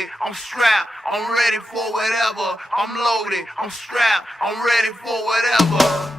loaded, I'm strapped, I'm ready for whatever. I'm loaded, I'm strapped, I'm ready for whatever.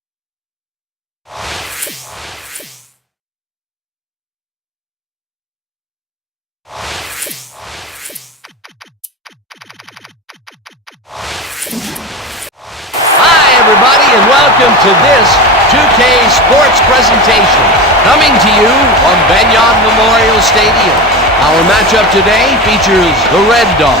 Everybody, and welcome to this 2K Sports presentation, coming to you from Benyon Memorial Stadium. Our matchup today features the Red Dogs.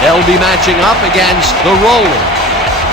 They'll be matching up against the Rollers.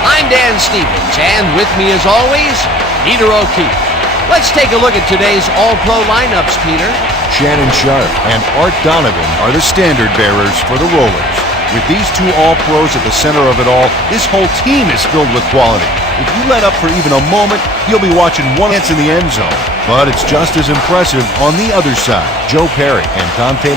I'm Dan Stevens, and with me as always, Peter O'Keefe. Let's take a look at today's All-Pro lineups, Peter. Shannon Sharp and Art Donovan are the standard bearers for the Rollers. With these two All-Pros at the center of it all, this whole team is filled with quality. If you let up for even a moment, you'll be watching one chance in the end zone. But it's just as impressive on the other side. Joe Perry and Dante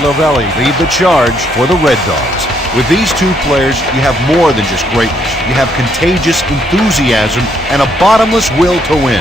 Lavelli lead the charge for the Red Dogs. With these two players, you have more than just greatness. You have contagious enthusiasm and a bottomless will to win.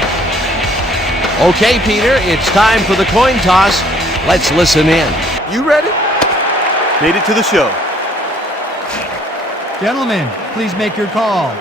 Okay, Peter, it's time for the coin toss. Let's listen in. You ready? Made it to the show. Gentlemen, please make your call.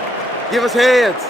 Give us heads.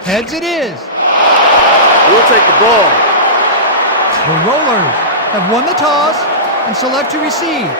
Heads it is. We'll take the ball. The Rollers have won the toss and select to receive.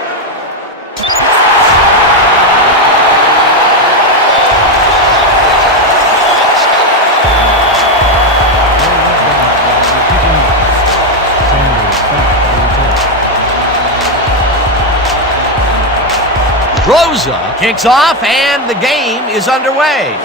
Rosa kicks off, and the game is underway.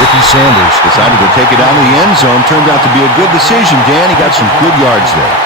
Ricky Sanders decided to take it out of the end zone. Turned out to be a good decision, Dan. He got some good yards there.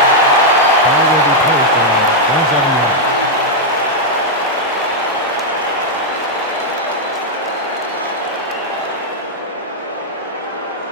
Ball will be placed around 1 yards.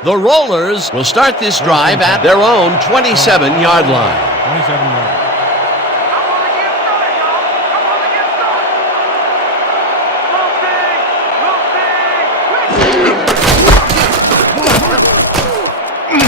The Rollers will start this drive at their own 27-yard line. 27 yards.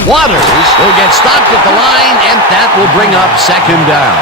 Waters will get stopped at the line, and that will bring up second down.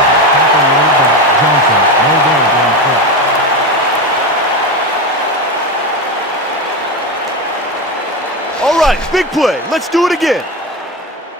All right, big play. Let's do it again.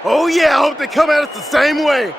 Oh yeah, I hope they come at us the same way.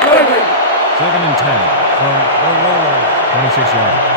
2nd and 10 from the Rollers, 26 yards.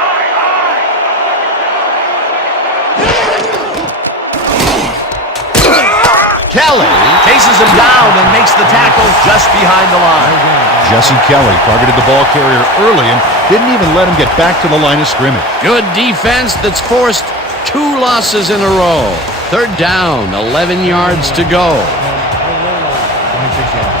Kelly chases him down and makes the tackle just behind the line. Jesse Kelly targeted the ball carrier early and didn't even let him get back to the line of scrimmage. Good defense that's forced 2 losses in a row. 3rd down, 11 yards to go. 26 yards.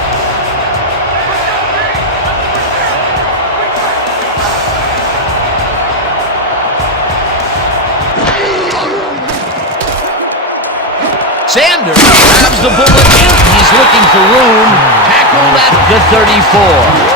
Sanders grabs the bullet in. He's looking for room. Tackled at the 34.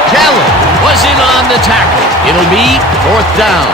Kelly was in on the tackle. It'll be 4th down.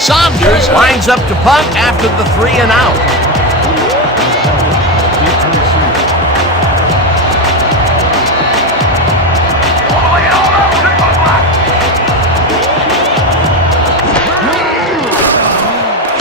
Saunders lines up to punt after the 3 and out.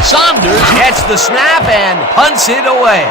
Saunders gets the snap and punts it away.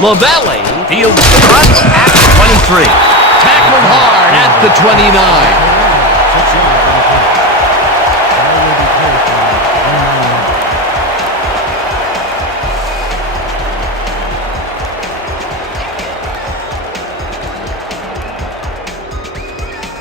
Lavelli fields the punt at the 23. Tackled hard at the 29.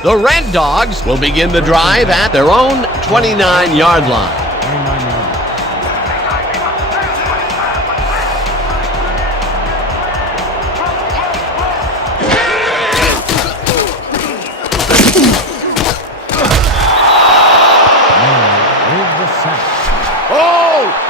The Red Dogs will begin the drive at their own 29-yard line.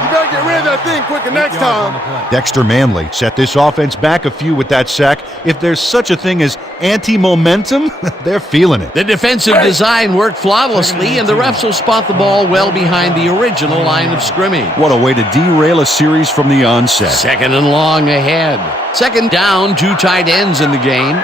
You better get rid of that thing quicker next time. Dexter Manley set this offense back a few with that sack. If there's such a thing as anti-momentum, they're feeling it. The defensive design worked flawlessly, and the refs will spot the ball well behind the original line of scrimmage. What a way to derail a series from the onset. 2nd and long ahead. 2nd down, 2 tight ends in the game.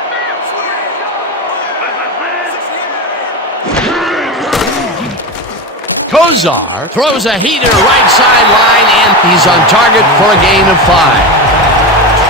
Kozar throws a heater right sideline, and he's on target for a gain of 5.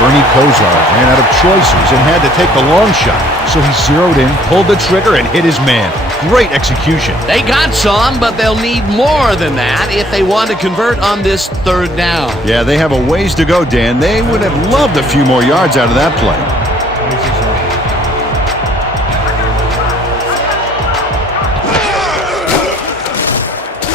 Bernie Kozar ran out of choices and had to take the long shot. So he zeroed in, pulled the trigger, and hit his man. Great execution. They got some, but they'll need more than that if they want to convert on this 3rd down. Yeah, they have a ways to go, Dan. They would have loved a few more yards out of that play.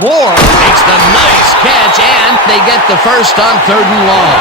Moore makes the nice catch, and they get the first on 3rd and long.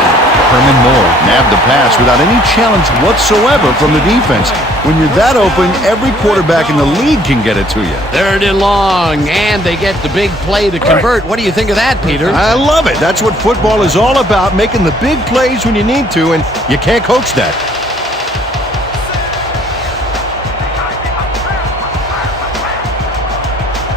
Herman Moore nabbed the pass without any challenge whatsoever from the defense. When you're that open, every quarterback in the league can get it to you. 3rd and long, and they get the big play to convert. What do you think of that, Peter? I love it. That's what football is all about, making the big plays when you need to, and you can't coach that.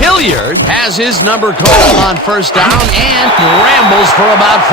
Hilliard has his number called on 1st down and rambles for about 5.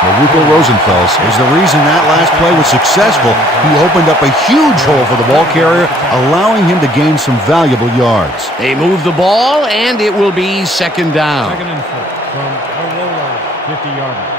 Maruko Rosenfels is the reason that last play was successful. He opened up a huge hole for the ball carrier, allowing him to gain some valuable yards. They move the ball, and it will be 2nd down. 2nd and 4 from Aurora, 50-yard line.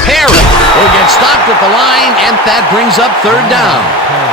Perry will get stopped at the line, and that brings up 3rd down.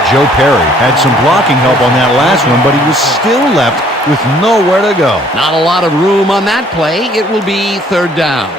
Joe Perry had some blocking help on that last one, but he was still left with nowhere to go. Not a lot of room on that play. It will be 3rd down.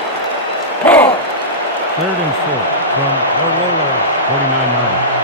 3rd and 4 from Aurora, 49-yard line.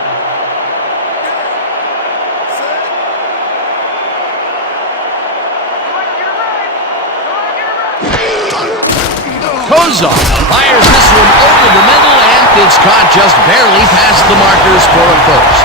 Kozar fires this one over the middle, and it's caught just barely past the markers for a first.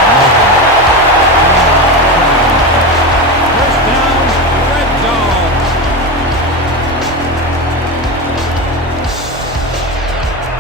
First down, Red Dogs.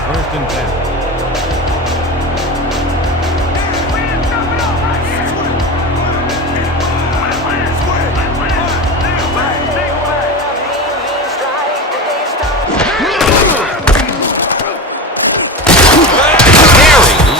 1st and 10.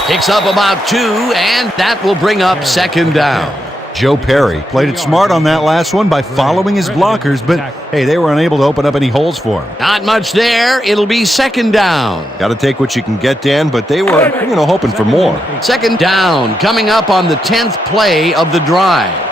Picks up about 2, and that will bring up 2nd down. Joe Perry played it smart on that last one by following his blockers, but hey, they were unable to open up any holes for him. Not much there. It'll be 2nd down. Got to take what you can get, Dan, but they were, hoping for more. 2nd down, coming up on the 10th play of the drive.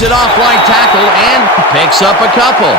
It off right tackle and picks up a couple.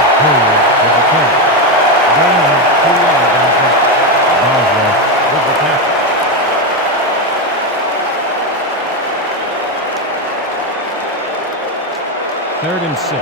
3rd and 6.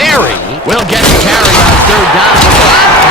Perry will get the carry on 3rd down.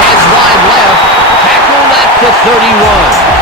Heads wide left. Tackled at the 31.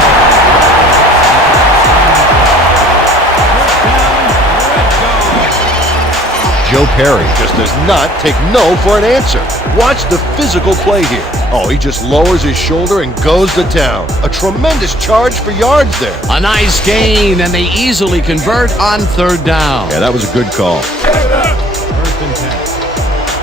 Joe Perry just does not take no for an answer. Watch the physical play here. Oh, he just lowers his shoulder and goes to town. A tremendous charge for yards there. A nice gain, and they easily convert on 3rd down. Yeah, that was a good call. 1st and 10.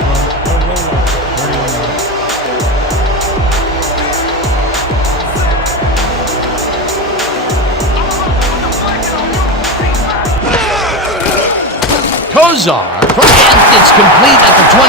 From the Rollers, 31 yards. Kozar from Kent, it's complete at the 23,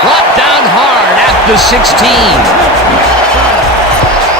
brought down hard at the 16.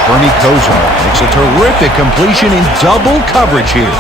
Bernie Kozar makes a terrific completion in double coverage here.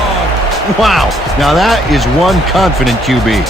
Wow, now that is one confident QB.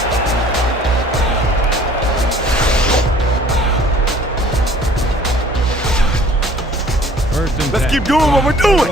Let's keep doing what we're doing.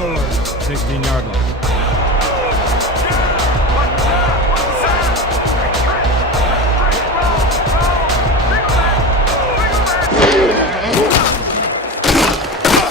16-yard line.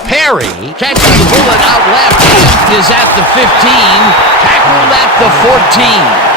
Perry catches the bullet out left, is at the 15, tackled at the 14.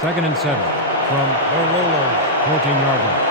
Second and 7 from the Rollers, 14-yard line.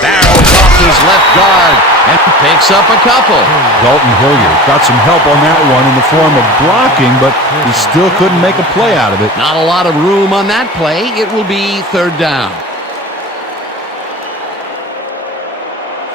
Barrels off his left guard and picks up a couple. Dalton Hilliard got some help on that one in the form of blocking, but he still couldn't make a play out of it. Not a lot of room on that play. It will be 3rd down.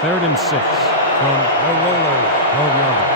3rd and 6 from the Rollers, 12-yard line.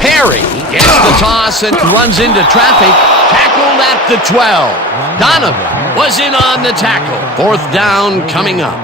Perry gets the toss and runs into traffic, tackled at the 12. Donovan was in on the tackle. 4th down coming up.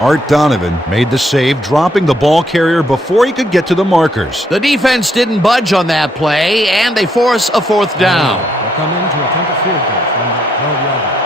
Art Donovan made the save, dropping the ball carrier before he could get to the markers. The defense didn't budge on that play, and they force a 4th down. They'll come in to attempt a field goal from the 12-yard line.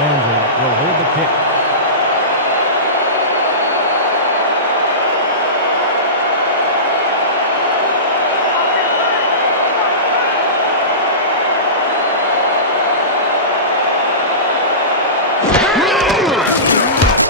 Landry will hold the kick.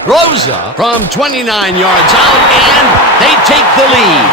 Rosa from 29 yards out, and they take the lead.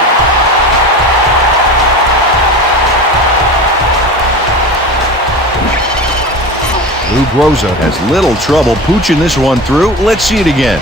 Lou Groza has little trouble pooching this one through. Let's see it again.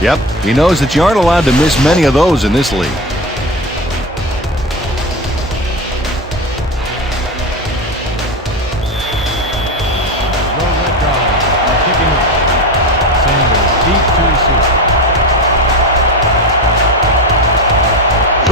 Yep, he knows that you aren't allowed to miss many of those in this league.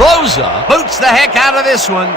Rosa boots the heck out of this one.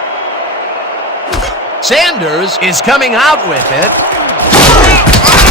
Sanders is coming out with it.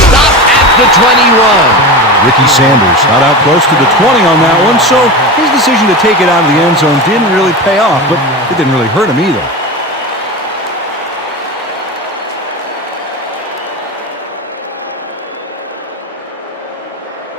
Stop at the 21. Ricky Sanders not out close to the 20 on that one, so his decision to take it out of the end zone didn't really pay off, but it didn't really hurt him either.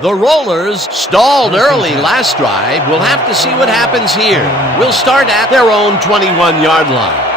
The Rollers stalled early last drive. We'll have to see what happens here. We'll start at their own 21-yard line.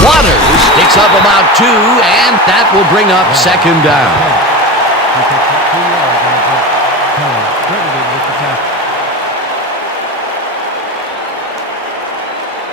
Waters picks up about 2, and that will bring up 2nd down.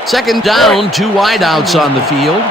Second down, 2 wideouts on the field.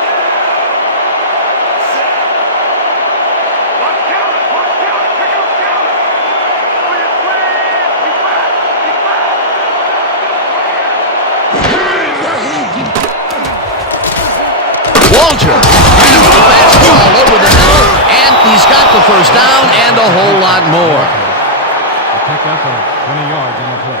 Walter used the fastball over the middle, and he's got the first down and a whole lot more. A pickup of 20 yards on the play.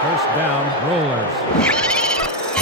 First down, Rollers.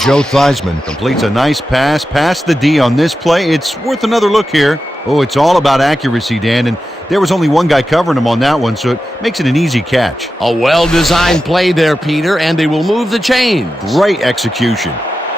Joe Theismann completes a nice pass past the D on this play. It's worth another look here. Oh, it's all about accuracy, Dan, and there was only one guy covering him on that one, so it makes it an easy catch. A well-designed play there, Peter, and they will move the chains. Great execution.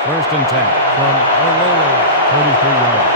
First and 10 from the Rollers, 33 yards.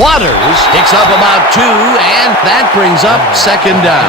Waters picks up about 2, and that brings up second down.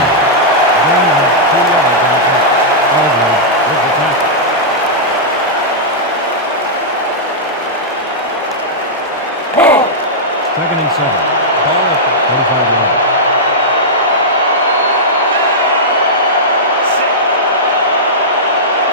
Gain of 2 yards on the play. Aldridge with the tackle. Second and 7. Ball at the 45 yards.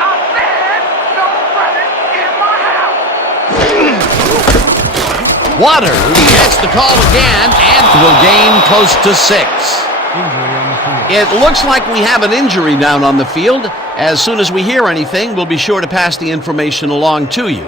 I said, no running in my house. Waters gets the call again and will gain close to 6. Injury on the field. It looks like we have an injury down on the field. As soon as we hear anything, we'll be sure to pass the information along to you.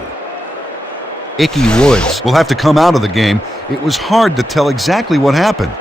Icky Woods will have to come out of the game. It was hard to tell exactly what happened.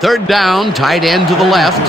Third down, tight end to the left.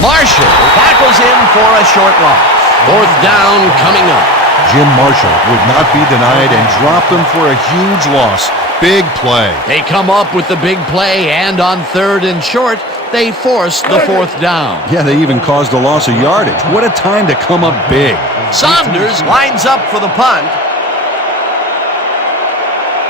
Marshall tackles him for a short loss. Fourth down coming up. Jim Marshall would not be denied and dropped him for a huge loss. Big play. They come up with the big play, and on third and short, they force the fourth down. Yeah, they even caused a loss of yardage. What a time to come up big. Saunders lines up for the punt.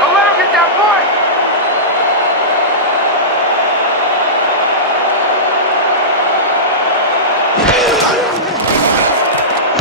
Don't let him get that point.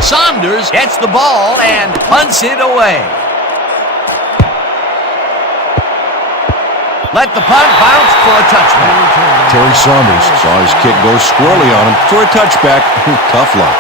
Saunders gets the ball and punts it away. Let the punt bounce for a touchback. Terry Saunders saw his kick go squirrely on him for a touchback. Tough luck.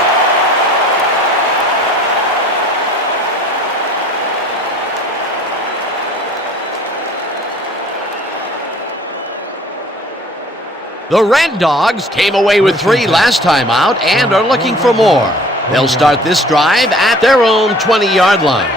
The Red Dogs came away with 3 last time out and are looking for more. They'll start this drive at their own 20-yard line.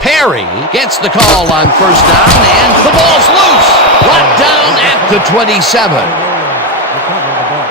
Perry gets the call on first down, and the ball's loose. Brought down at the 27. Recover the ball.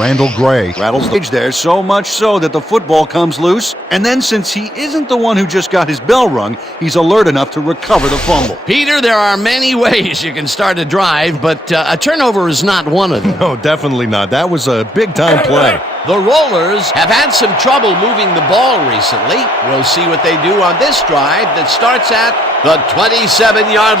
Randall Gray rattles the cage there, so much so that the football comes loose. And then since he isn't the one who just got his bell rung, he's alert enough to recover the fumble. Peter, there are many ways you can start a drive, but a turnover is not one of them. No, definitely not. That was a big-time play. The Rollers have had some trouble moving the ball recently. We'll see what they do on this drive that starts at the 27-yard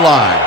line.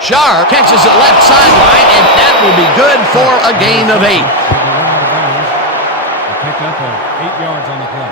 Sharp catches it left sideline, and that will be good for a gain of 8. A pickup of 8 yards on the play.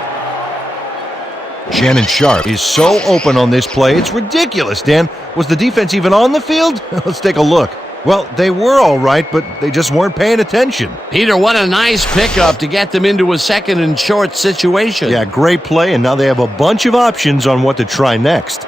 Shannon Sharp is so open on this play, it's ridiculous, Dan. Was the defense even on the field? Let's take a look. Well, they were all right, but they just weren't paying attention. Peter, what a nice pickup to get them into a second and short situation. Yeah, great play, and now they have a bunch of options on what to try next.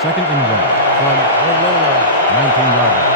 Second and 1 from the Rollers, 19-yard line.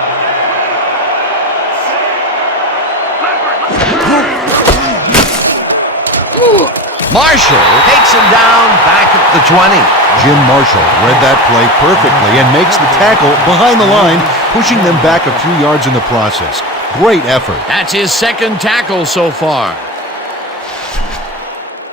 Marshall takes him down back at the 20. Jim Marshall read that play perfectly and makes the tackle behind the line, pushing them back a few yards in the process. Great effort. That's his second tackle so far.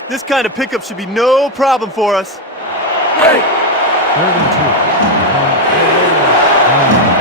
This kind of pickup should be no problem for us. Third and 2 from the Rollers, 9-yard line.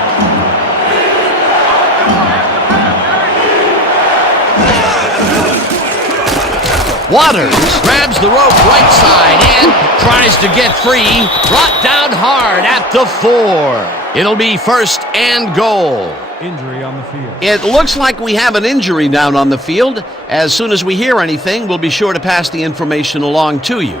Waters grabs the rope right side and tries to get free. Brought down hard at the 4. It'll be 1st and goal. Injury on the field. It looks like we have an injury down on the field. As soon as we hear anything, we'll be sure to pass the information along to you.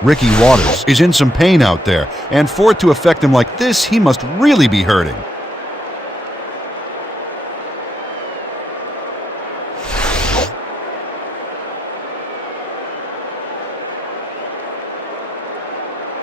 Ricky Waters is in some pain out there, and for it to affect him like this, he must really be hurting.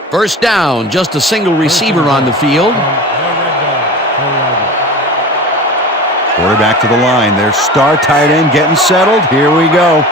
First down, just a single receiver on the field. Quarterback to the line. There's star tight end getting settled. Here we go.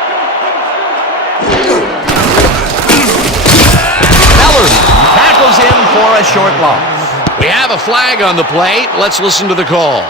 Bellerman tackles him for a short loss. We have a flag on the play. Let's listen to the call.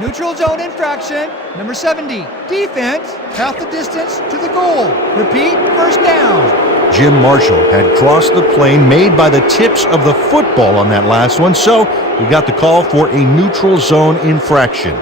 Neutral zone infraction. Number 70. Defense. Half the distance to the goal. Repeat. First down. Jim Marshall had crossed the plane made by the tips of the football on that last one, so he got the call for a neutral zone infraction.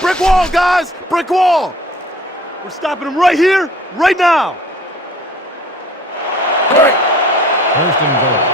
Brick wall, guys! Brick wall! We're stopping him right here, right now! First and goal.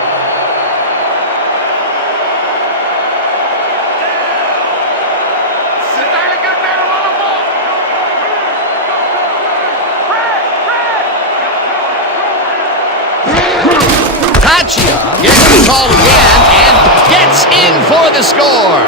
Gets the call again and gets in for the score.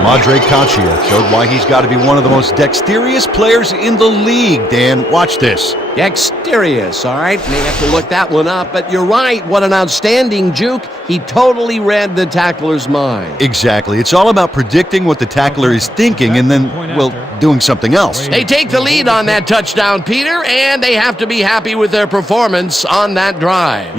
Madre Caccia showed why he's got to be one of the most dexterous players in the league, Dan. Watch this. Dexterous, all right. May have to look that one up, but you're right. What an outstanding juke. He totally read the tackler's mind. Exactly. It's all about predicting what the tackler is thinking and then, well, doing something else. They take the lead on that touchdown, Peter, and they have to be happy with their performance on that drive.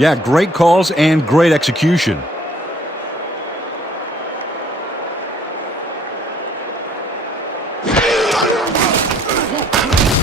Yeah, great calls and great execution.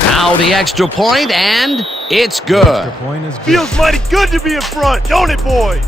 Now the extra point, and it's good. Extra point is good. Feels mighty good to be in front, don't it, boys?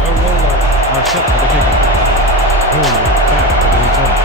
The Rollers are set for the kickoff. Hilliard back to the return.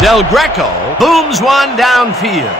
Del Greco booms one downfield.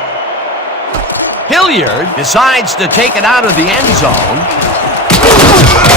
Hilliard decides to take it out of the end zone.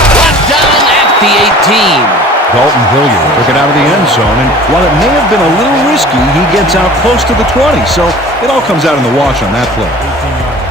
Brought down at the 18. Dalton Hilliard took it out of the end zone, and while it may have been a little risky, he gets out close to the 20, so it all comes out in the wash on that play. 18 yards.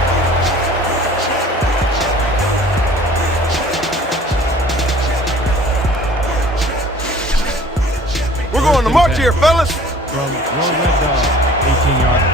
We're going to march here, fellas. From your Red Dog, 18-yarder.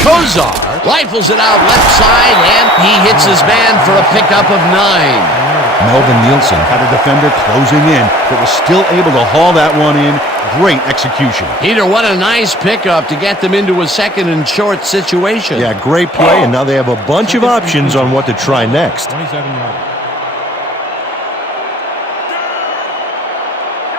Kozar rifles it out left side, and he hits his man for a pickup of 9. Melvin Nielsen had a defender closing in, but was still able to haul that one in. Great execution. Peter, what a nice pickup to get them into a second and short situation. Yeah, great play, and now they have a bunch of options on what to try next. 27-yarder.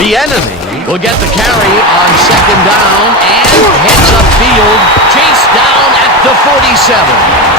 The enemy will get the carry on second down and heads upfield, chased down at the 47.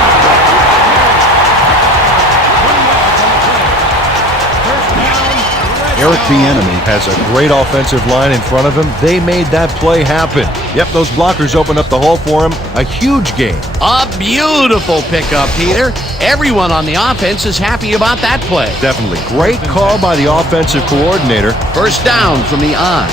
Eric Bieniemy has a great offensive line in front of him. They made that play happen. Yep, those blockers opened up the hole for him. A huge game. A beautiful pickup, Peter. Everyone on the offense is happy about that play. Definitely. Great call by the offensive coordinator. First down from the I.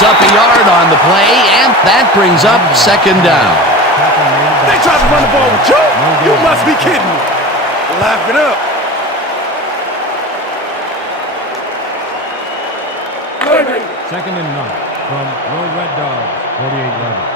Up a yard on the play, and that brings up second down. They tried to run the ball with you? You must be kidding me. Laugh it up. Second and 9. from Low Red Dogs, 48-yard.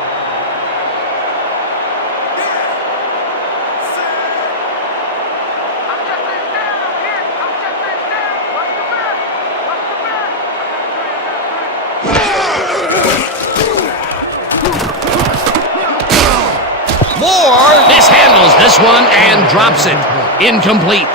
Mishandles this one and drops it. Incomplete.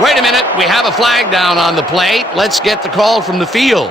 Wait a minute, we have a flag down on the plate. Let's get the call from the field.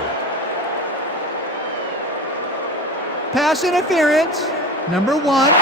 Pass interference. Number 1, defense.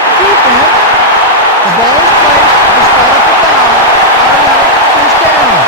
The ball is placed at the spot of the foul. Automatic first down.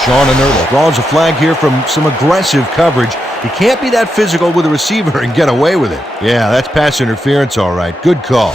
Sean Inertle draws a flag here from some aggressive coverage. He can't be that physical with a receiver and get away with it. Yeah, that's pass interference, all right. Good call.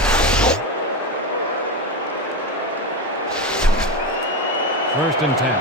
First and 10.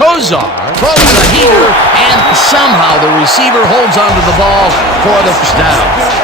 Kozar throws a heater, and somehow the receiver holds onto the ball for the first down.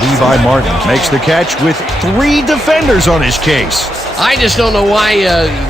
Levi Martin makes the catch with 3 defenders on his case. I just don't know why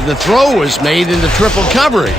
the throw was made into triple coverage.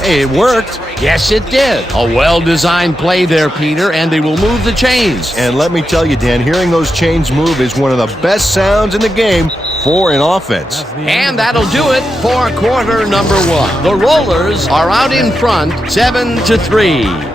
Hey, it worked. Yes, it did. A well-designed play there, Peter, and they will move the chains. And let me tell you, Dan, hearing those chains move is one of the best sounds in the game for an offense. And that'll do it for quarter number 1. The Rollers are out in front, 7-3.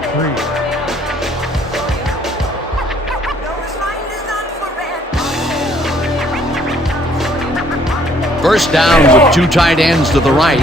First down with 2 tight ends to the right.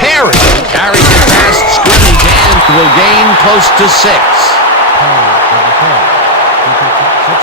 Perry carries it past scrimmage and will gain close to 6. 6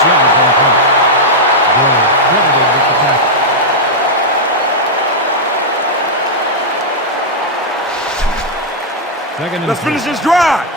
yards on the play. Credited with the tackle. Second and Let's 2. finish this drive.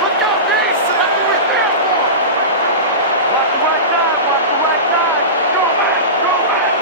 Look out, D! That's what we stand for! Watch the right side, watch the right side! Go back, go back!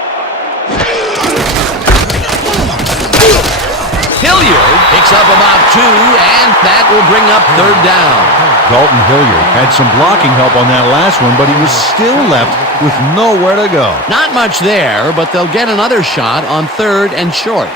Hilliard picks up about 2, and that will bring up third down. Dalton Hilliard had some blocking help on that last one, but he was still left with nowhere to go. Not much there, but they'll get another shot on third and short.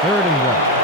Third and 1.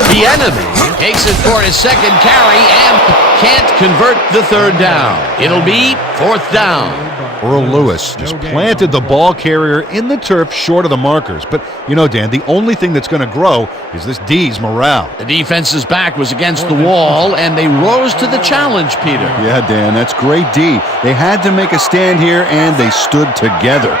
The enemy takes it for his second carry and can't convert the third down. It'll be fourth down. Earl Lewis just planted the ball carrier in the turf short of the markers. But, you know, Dan, the only thing that's going to grow is this D's morale. The defense's back was against the wall, and they rose to the challenge, Peter. Yeah, Dan, that's great D. They had to make a stand here, and they stood together.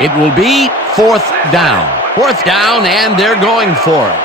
It will be fourth down. Fourth down, and they're going for it.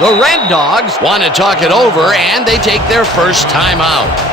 The Red Dogs want to talk it over, and they take their first time out.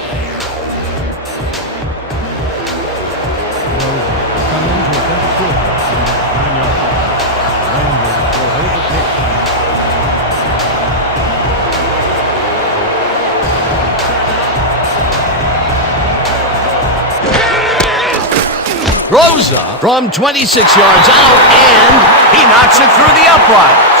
Rosa from 26 yards out, and he knocks it through the uprights.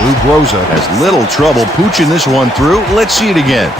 Lou Groza has little trouble pooching this one through. Let's see it again.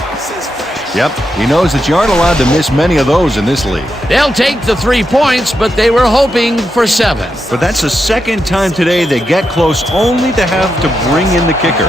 Yep, he knows that you aren't allowed to miss many of those in this league. They'll take the 3 points, but they were hoping for 7. But that's the second time today they get close only to have to bring in the kicker.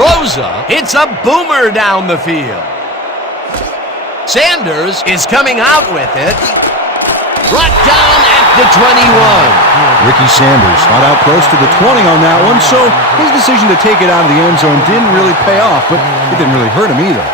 Rosa hits a boomer down the field. Sanders is coming out with it. Brought down at the 21. Ricky Sanders not out close to the 20 on that one, so his decision to take it out of the end zone didn't really pay off, but it didn't really hurt him either.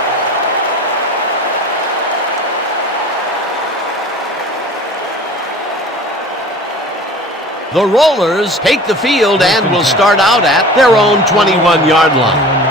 The Rollers take the field and will start out at their own 21-yard line.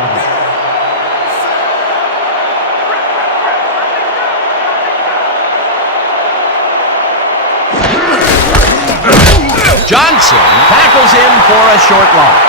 Johnson tackles him for a short loss.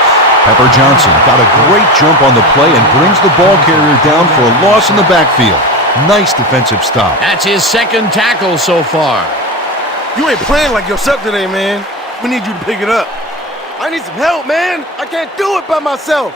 Pepper Johnson got a great jump on the play and brings the ball carrier down for a loss in the backfield. Nice defensive stop. That's his second tackle so far. You ain't playing like yourself today, man. We need you to pick it up. I need some help, man. I can't do it by myself.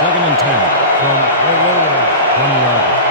2nd and 10 from the Rollers 20-yard line.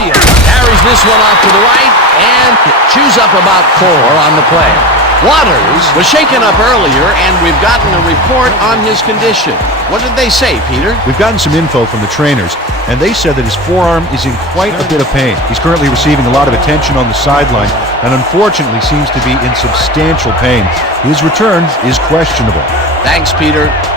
Carries this one off to the right and chews up about 4 on the play. Waters was shaken up earlier, and we've gotten a report on his condition. What did they say, Peter? We've gotten some info from the trainers, and they said that his forearm is in quite a bit of pain. He's currently receiving a lot of attention on the sideline, and unfortunately seems to be in substantial pain. His return is questionable. Thanks, Peter.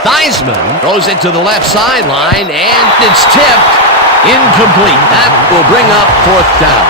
Theismann throws it to the left sideline, and it's tipped. Incomplete. That will bring up 4th down.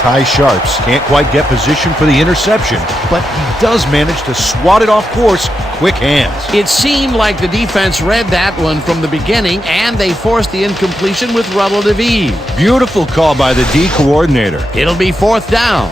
Ty Sharps can't quite get position for the interception, but he does manage to swat it off course. Quick hands. It seemed like the defense read that one from the beginning, and they forced the incompletion with relative ease. Beautiful call by the D coordinator. It'll be 4th down.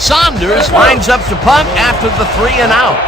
Saunders lines up to punt after the 3 and out.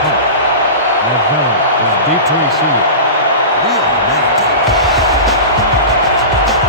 Lavelle is deep to receive.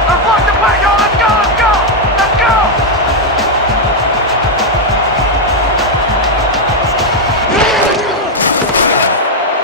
Let's lock the play, yo. Let's go, let's go, let's go.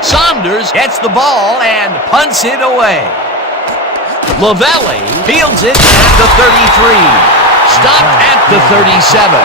Saunders gets the ball and punts it away. Lavelle fields it at the 33. Stopped at the 37.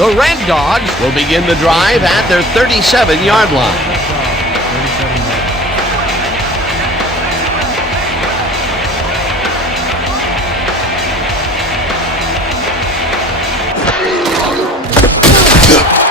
The Red Dogs will begin the drive at their 37-yard line.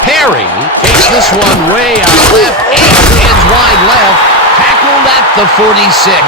Perry takes this one way out left and ends wide left, tackled at the 46.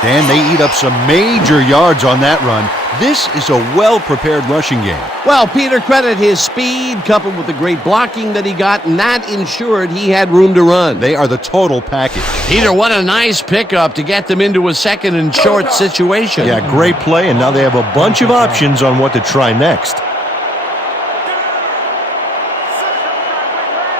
Dan, they eat up some major yards on that run. This is a well-prepared rushing game. Well, Peter, credit his speed coupled with the great blocking that he got, and that ensured he had room to run. They are the total package. Peter, what a nice pickup to get them into a 2nd and short situation. Yeah, great play, and now they have a bunch of options on what to try next.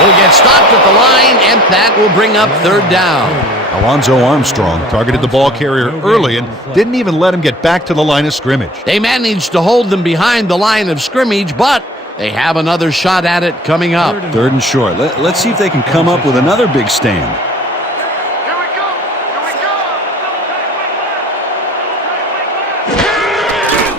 Will get stopped at the line, and that will bring up 3rd down. Alonzo Armstrong targeted the ball carrier early and didn't even let him get back to the line of scrimmage. They managed to hold them behind the line of scrimmage, but they have another shot at it coming up. 3rd and short. Let's see if they can come up with another big stand. Here we go, here we go.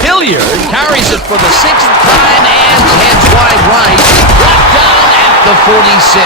Hilliard carries it for the 6th time and heads wide right. Brought down at the 46.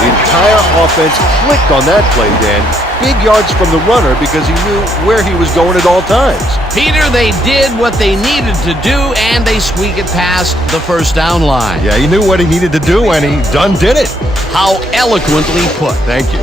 The entire offense clicked on that play, Dan. big yards from the runner because he knew where he was going at all times. Peter, they did what they needed to do, and they squeak it past the first down line. Yeah, he knew what he needed to do, and he done did it. How eloquently put. Thank you.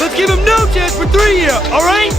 Let's give him no chance for 3 here, all right?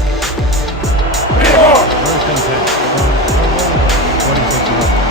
First and 10 from the 26-yard line.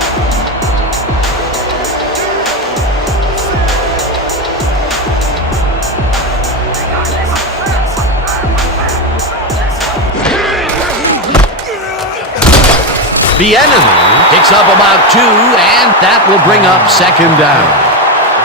The enemy picks up about 2, and that will bring up second down.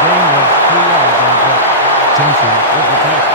Gain of 3 yards on the play. Attention with the tackle.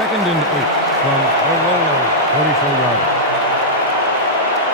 Second and 8 from Orlolo, 44-yard line.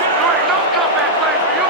There ain't no comeback play for you.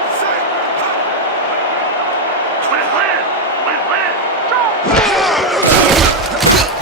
Win.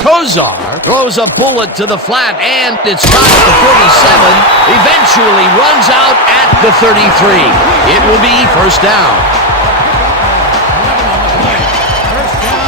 Kozar throws a bullet to the flat, and it's caught at the 47. Eventually runs out at the 33. It will be first down.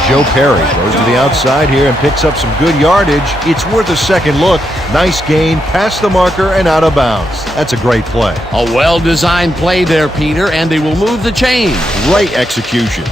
Joe Perry goes to the outside here and picks up some good yardage. It's worth a second look. Nice gain, past the marker and out of bounds. That's a great play. A well-designed play there, Peter, and they will move the chains. Great execution.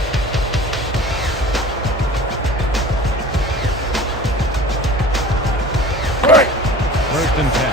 First and 10.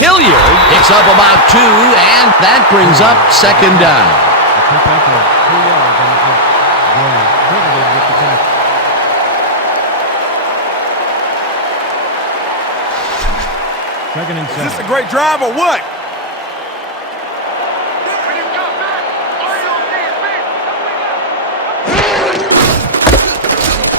Hilliard picks up about 2, and that brings up second down. A pickup of 2 yards on the play. Gray credited with the tackle. Second and 7. Is this a great drive or what? When you come back, all you see is me.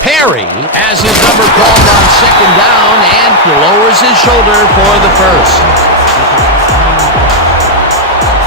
Perry has his number called on second down and lowers his shoulder for the first.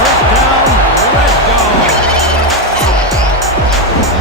First down, Red Dog.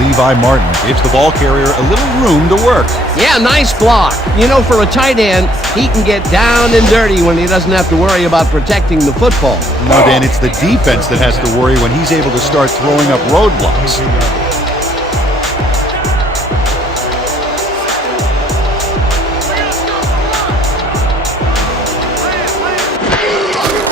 Levi Martin gives the ball carrier a little room to work. Yeah, nice block. You know, for a tight end, he can get down and dirty when he doesn't have to worry about protecting the football. No, Dan, it's the defense that has to worry when he's able to start throwing up roadblocks. 22 yards.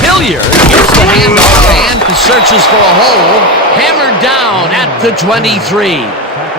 Hilliard gets the handoff and searches for a hole. Hammered down at the 23.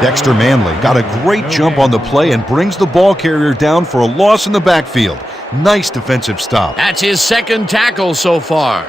Dexter Manley got a great jump on the play and brings the ball carrier down for a loss in the backfield. Nice defensive stop. That's his second tackle so far.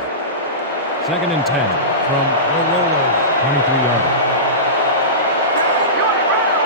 Second and 10 from Orlolo, 23-yard line. You ain't running on me.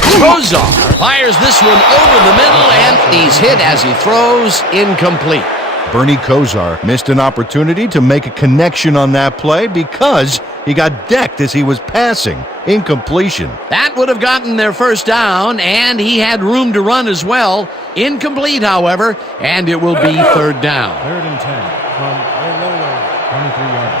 Kozar fires this one over the middle, and he's hit as he throws, incomplete. Bernie Kozar missed an opportunity to make a connection on that play because he got decked as he was passing. Incompletion. That would have gotten their first down, and he had room to run as well. Incomplete, however, and it will be third down. Third and 10 from Orlolo, 23-yard line.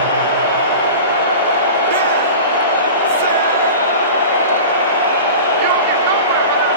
You don't get nowhere with that.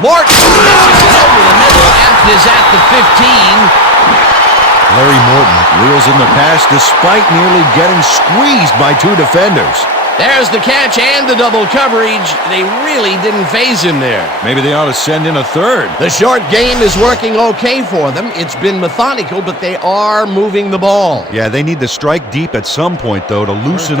Morton misses it over the middle and is at the 15. Larry Morton reels in the pass despite nearly getting squeezed by 2 defenders. There's the catch and the double coverage. They really didn't phase him there. Maybe they ought to send in a third. The short game is working okay for them. It's been methodical, but they are moving the ball. Yeah, they need to strike deep at some point, though, to loosen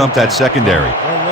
up that secondary. Orlolo,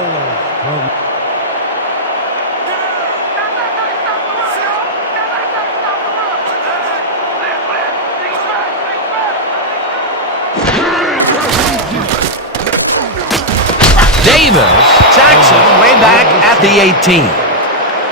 Davis sacks him way back at the 18.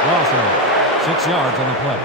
Lawson, 6 yards on the play.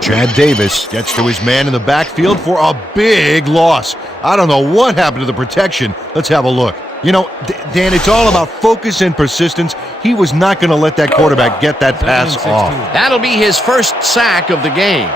Chad Davis gets to his man in the backfield for a big loss. I don't know what happened to the protection. Let's have a look. You know, Dan, it's all about focus and persistence. He was not going to let that quarterback get that pass off. That'll be his first sack of the game.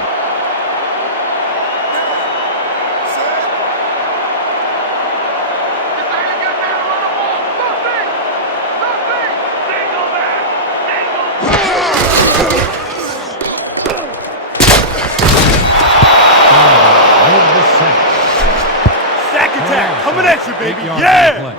Coming at you, baby. Yeah!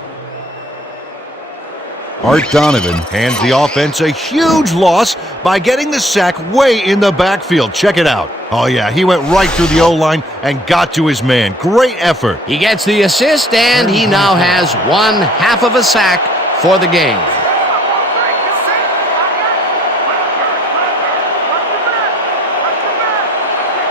Art Donovan hands the offense a huge loss by getting the sack way in the backfield. Check it out. Oh, yeah, he went right through the O-line and got to his man. Great effort. He gets the assist, and he now has 1/2 of a sack for the game.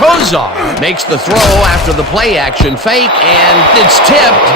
Kozar makes the throw after the play-action fake, and it's tipped.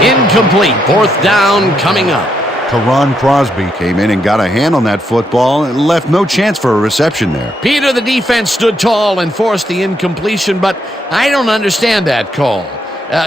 Incomplete. 4th down coming up. Teron Crosby came in and got a hand on that football and left no chance for a reception there. Peter, the defense stood tall and forced the incompletion, but I don't understand that call.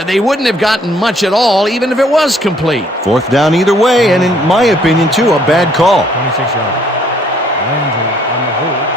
They wouldn't have gotten much at all, even if it was complete. 4th down either way, and in my opinion, too, a bad call. 26 yards. Landry on the hold.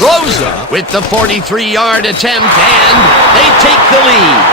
Rosa with the 43-yard attempt, and they take the lead.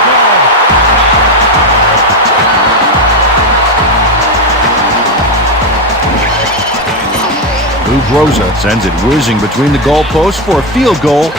Luke Rosa sends it whizzing between the goalposts for a field goal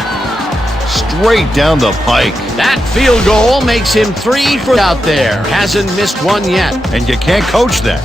straight down the pike. That field goal makes him 3 for out there. Hasn't missed one yet. And you can't coach that.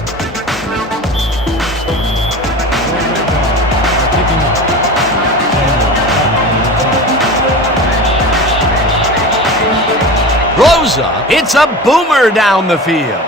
Rosa, it's a boomer down the field.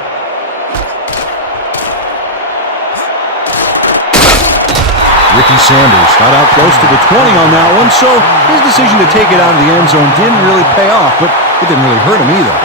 Ricky Sanders got out close to the 20 on that one, so his decision to take it out of the end zone didn't really pay off, but it didn't really hurt him either.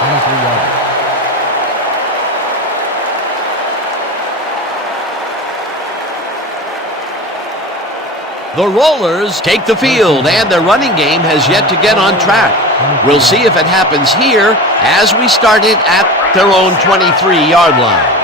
23 yards. The Rollers take the field, and their running game has yet to get on track. We'll see if it happens here as we start it at their own 23-yard line.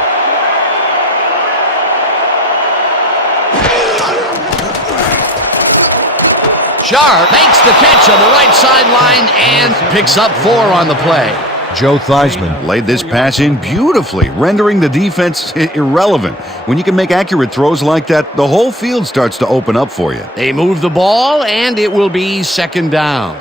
Sharp makes the catch on the right sideline and picks up 4 on the play. Joe Theismann laid this pass in beautifully, rendering the defense irrelevant. When you can make accurate throws like that, the whole field starts to open up for you. They move the ball, and it will be 2nd down.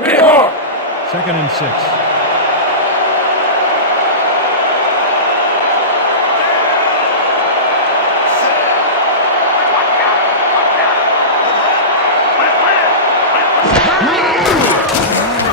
2nd and 6.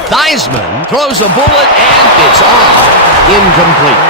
Theismann throws a bullet, and it's off. Incomplete.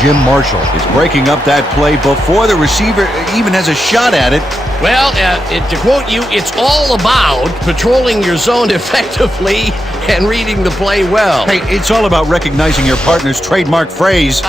Jim Marshall is breaking up that play before the receiver even has a shot at it. Well, to quote you, it's all about patrolling your zone effectively and reading the play well. Hey, it's all about recognizing your partner's trademark phrase.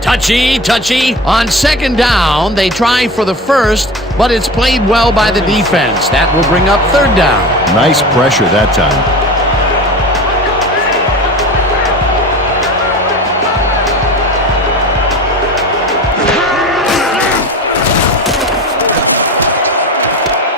Touchy. On 2nd down, they try for the first, but it's played well by the defense. That will bring up 3rd down. Nice pressure that time.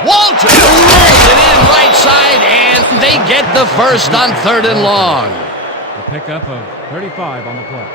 Walter rolls it in right side, and they get the first on 3rd and long. A pickup of 35 on the play.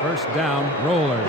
1st down, Rollers.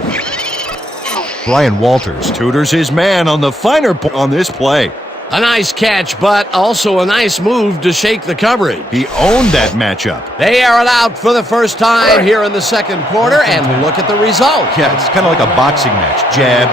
Brian Walters tutors his man on the finer point on this play. A nice catch, but also a nice move to shake the coverage. He owned that matchup. They are out for the first time here in the 2nd quarter, and look at the result. Yeah, it's kind of like a boxing match. Jab,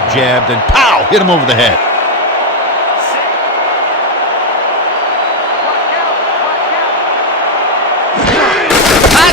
then pow, hit him over the head.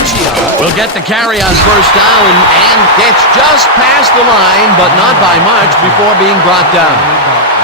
Tachia will get the carry on first down and gets just past the line, but not by much before being brought down.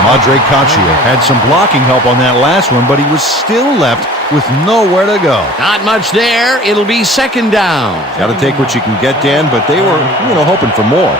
Madre Caccia had some blocking help on that last one, but he was still left with nowhere to go. Not much there. It'll be second down. Got to take what you can get, Dan, but they were, hoping for more.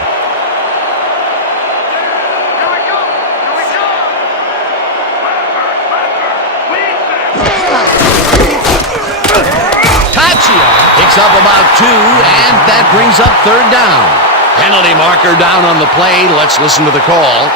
Here we go. Here we go. Tachia picks up about 2, and that brings up third down. Penalty marker down on the play. Let's listen to the call.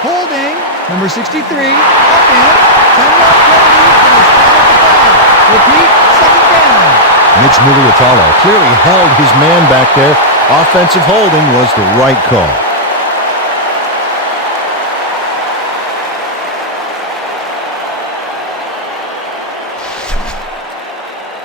Holding, number 63, up in, 10-yard penalty for the spot at the 5. Repeat, second down. Mitch Muliatalo clearly held his man back there. Offensive holding was the right call.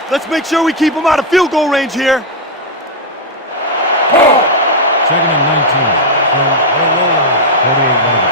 Let's make sure we keep him out of field goal range here. Second and 19 from the Rollers, 48-yard.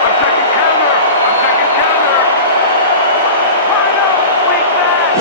I'm checking counter. I'm checking counter. Wide out. Weak back.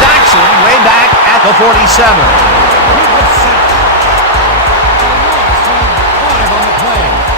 Jackson way back at the 47.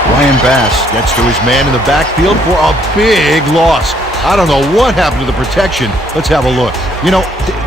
Ryan Bass gets to his man in the backfield for a big loss. I don't know what happened to the protection. Let's have a look.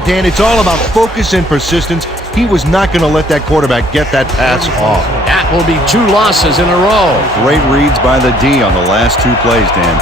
Dan, it's all about focus and persistence. He was not going to let that quarterback get that pass off. That will be 2 losses in a row. Great reads by the D on the last 2 plays, Dan.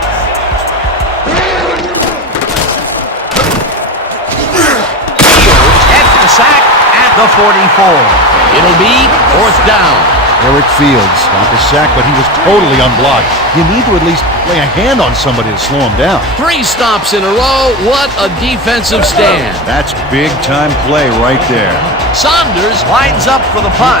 Gets the sack at the 44. It'll be fourth down. Eric Fields got the sack, but he was totally unblocked. You need to at least lay a hand on somebody to slow him down. 3 stops in a row. What a defensive stand. That's big-time play right there. Saunders lines up for the punt.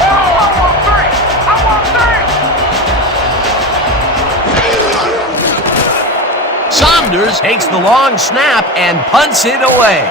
Oh, I want 3. I want 3. Saunders takes the long snap and punts it away.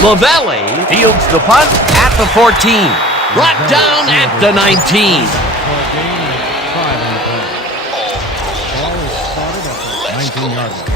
Lavelli fields the punt at the 14. Brought down at the 19. For a gain of 5 on the play. Ball is spotted at the 19-yard line.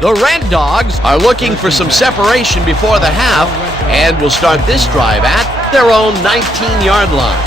The Red Dogs are looking for some separation before the half and will start this drive at their own 19-yard line.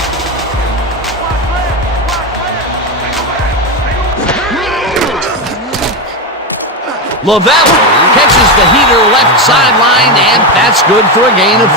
Lavelli catches the heater left sideline, and that's good for a gain of 5.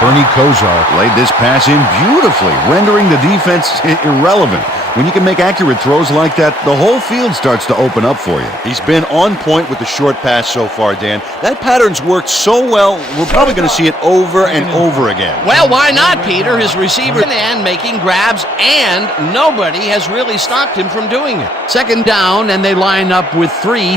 Bernie Kosar laid this pass in beautifully, rendering the defense irrelevant. When you can make accurate throws like that, the whole field starts to open up for you. He's been on point with the short pass so far, Dan. That pattern's worked so well, we're probably going to see it over and over again. Well, why not, Peter? His receiver and making grabs, and nobody has really stopped him from doing it. Second down, and they line up with 3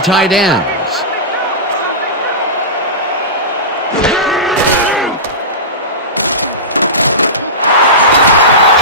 tight ends.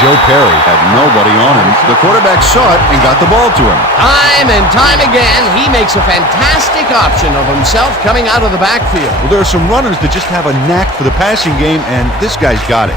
Joe Perry had nobody on him. The quarterback saw it and got the ball to him. Time and time again, he makes a fantastic option of himself coming out of the backfield. Well, there are some runners that just have a knack for the passing game, and this guy's got it.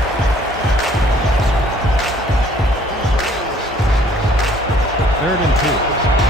Third and 2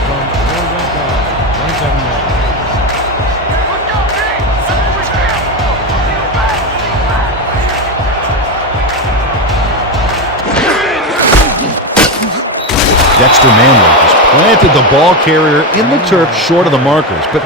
from the Red Dogs, 27 yards. Dexter Manley has planted the ball carrier in the turf short of the markers. But,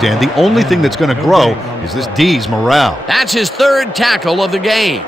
Dan, the only thing that's going to grow is this D's morale. That's his 3rd tackle of the game.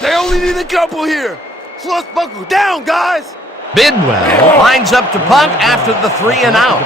They only need a couple here. So let's buckle down, guys. Bidwell lines up to punt after the 3 and out.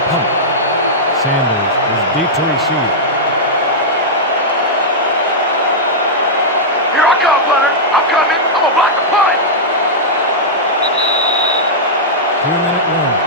Sanders is deep to receive. Here I come, punter. I'm coming. I'm going to block the punt. 2-minute warning.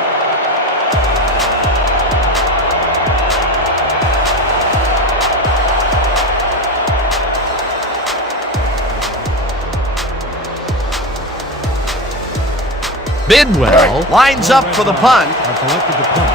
Bidwell lines up for the punt. Have selected the punt.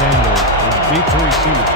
Sanders is beat to receive.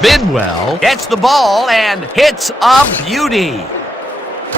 Bidwell gets the ball and hits a beauty.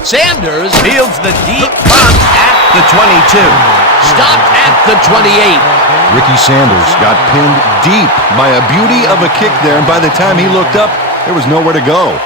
Sanders fields the deep punt at the 22. Stopped at the 28. Ricky Sanders got pinned deep by a beauty of a kick there, and by the time he looked up, there was nowhere to go.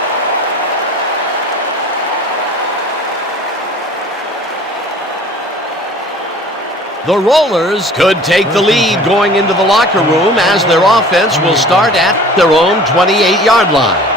The Rollers could take the lead going into the locker room as their offense will start at their own 28-yard line.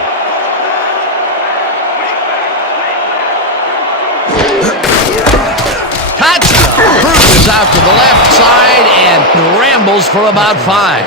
Cruises out to the left side and rambles for about 5.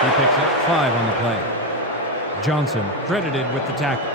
He picks up 5 on the play. Johnson credited with the tackle.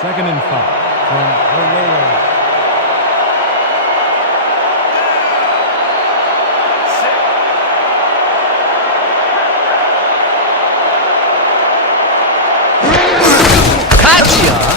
Second and 5 from the Rollers.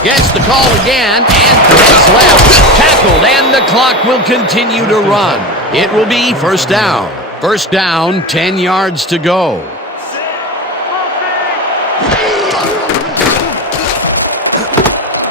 Gets the call again and gets left. Tackled, and the clock will continue to run. It will be first down. First down, 10 yards to go.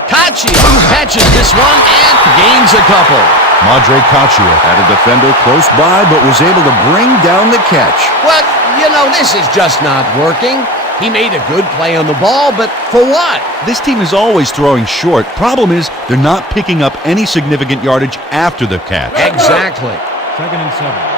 Caccia catches this one and gains a couple. Madre Caccia had a defender close by, but was able to bring down the catch. Well, you know, this is just not working. He made a good play on the ball, but for what? This team is always throwing short. Problem is, they're not picking up any significant yardage after the catch. Exactly. Second and 7.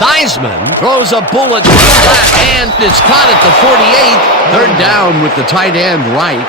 Theismann throws a bullet to the left, and it's caught at the 48. Third down with the tight end right.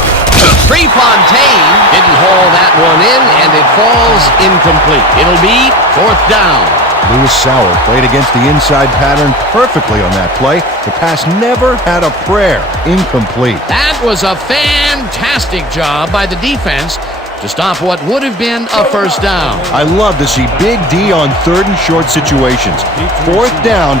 Prefontaine didn't haul that one in, and it falls incomplete. It'll be fourth down. Lewis Sauer played against the inside pattern perfectly on that play. The pass never had a prayer. Incomplete. That was a fantastic job by the defense to stop what would have been a first down. I love to see Big D on third and short situations. Fourth down,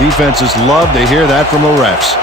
defenses love to hear that from the refs.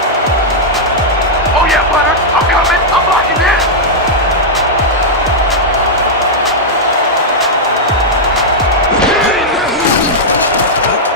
Oh yeah, Butter. I'm coming. I'm locking in.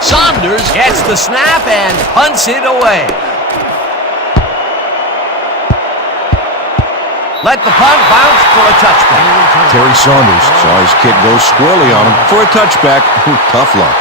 Saunders gets the snap and punts it away. Let the punt bounce for a touchback. Terry Saunders saw his kid go squarely on him for a touchback. Tough luck.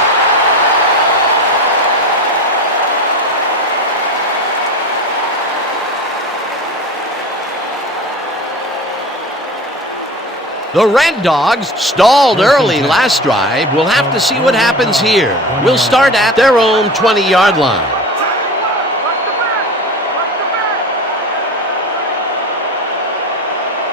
The Red Dogs stalled early last drive. We'll have to see what happens here. We'll start at their own 20-yard line.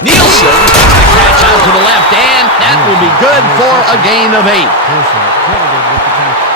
Nielsen catch out to the left, and that will be good for a gain of 8. Pearson credited with the tackle.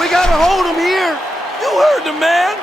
We gotta hold him here. You heard the man.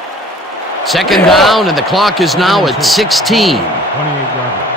Second down, and the clock is now at 16. 28-yarder.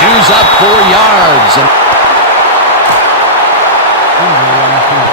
Chews up 4 yards. And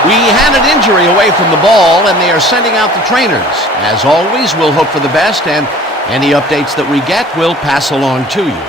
we had an injury away from the ball, and they are sending out the trainers. As always, we'll hope for the best, and any updates that we get, we'll pass along to you.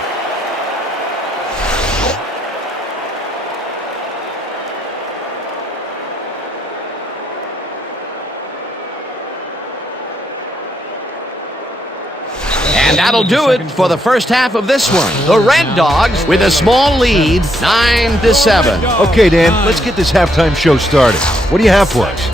And that'll do it for the first half of this one. The Red Dogs with a small lead, 9-7. Okay, Dan, let's get this halftime show started. What do you have for us?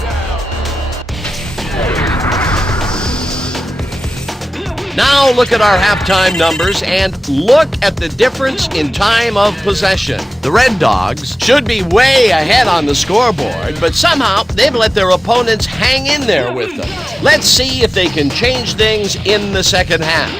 Now look at our halftime numbers and look at the difference in time of possession. The Red Dogs should be way ahead on the scoreboard, but somehow they've let their opponents hang in there with them. Let's see if they can change things in the second half.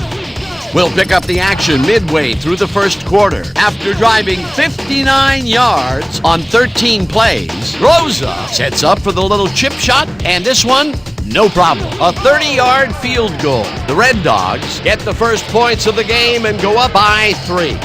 We'll pick up the action midway through the first quarter. After driving 59 yards on 13 plays, Rosa sets up for the little chip shot, and this one, no problem. A 30-yard field goal. The Red Dogs get the first points of the game and go up by 3.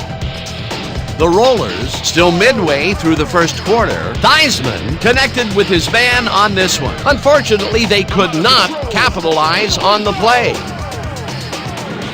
The Rollers, still midway through the first quarter, Theismann connected with his man on this one. Unfortunately, they could not capitalize on the play.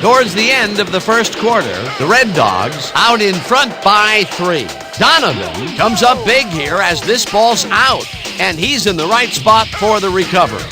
Towards the end of the first quarter, the Red Dogs out in front by 3. Donovan comes up big here as this ball's out, and he's in the right spot for the recovery.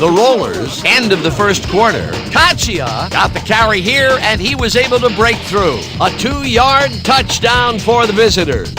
The Rollers, end of the first quarter, Kachia got the carry here, and he was able to break through. A 2-yard touchdown for the visitors.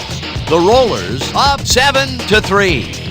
The Rollers up 7-3.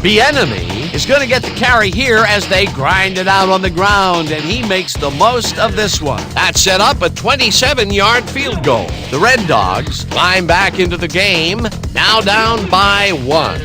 Bieniemy is going to get the carry here as they grind it out on the ground, and he makes the most of this one. That set up a 27-yard field goal. The Red Dogs climb back into the game, now down by 1.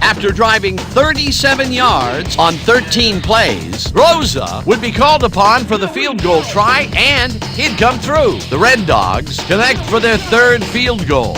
After driving 37 yards on 13 plays, Rosa would be called upon for the field goal try, and he'd come through. The Red Dogs connect for their third field goal.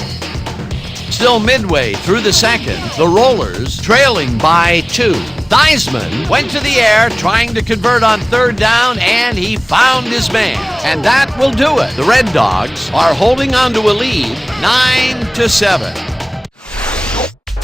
Still midway through the second, the Rollers trailing by 2. Theismann went to the air trying to convert on third down, and he found his man. And that will do it. The Red Dogs are holding on to a lead, 9-7.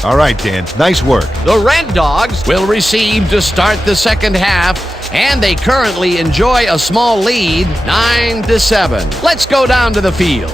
All right, Dan, nice work. The Red Dogs will receive to start the second half, and they currently enjoy a small lead, 9-7. Let's go down to the field.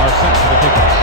Are set for the kickoff.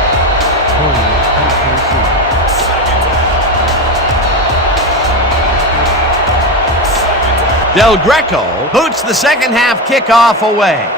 Del Greco boots the second half kickoff away.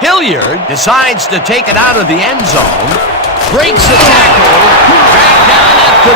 Hilliard decides to take it out of the end zone, breaks the tackle, back down at the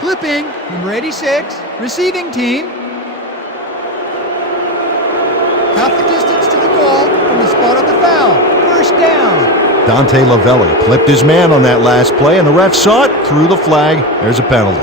25. Clipping, number 86, receiving team. Half the distance to the goal from the spot of the foul. First down. Dante Lavelli clipped his man on that last play, and the ref saw it, threw the flag. There's a penalty.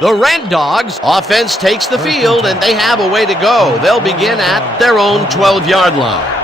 The Red Dogs offense takes the field, and they have a way to go. They'll begin at their own 12-yard line.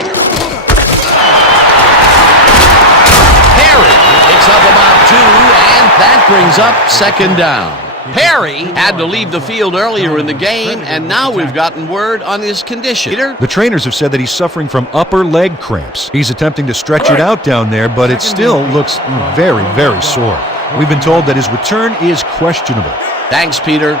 That brings up second down. Perry had to leave the field earlier in the game, and now we've gotten word on his condition. Peter? The trainers have said that he's suffering from upper leg cramps. He's attempting to stretch it out down there, but it still looks very, very sore. We've been told that his return is questionable. Thanks, Peter.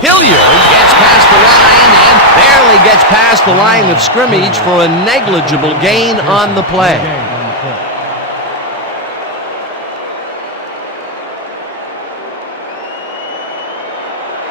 Hilliard gets past the line and barely gets past the line of scrimmage for a negligible gain on the play.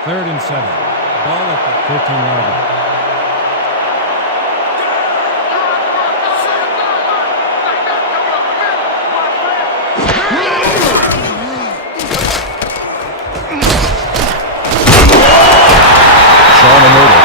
Third and 7. Ball at the 15-yard line.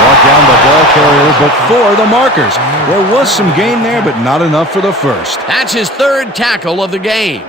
Brought down the ball carrier before the markers. There was some gain there, but not enough for the first. That's his third tackle of the game.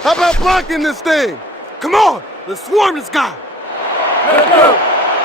How about blocking this thing? Come on, let's swarm this guy. Let's go.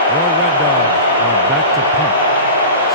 Your Red Dogs are back to punt.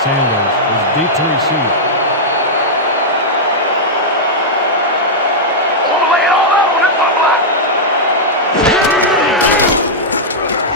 Sanders is deep to receive. Lay it all out on this one, Black.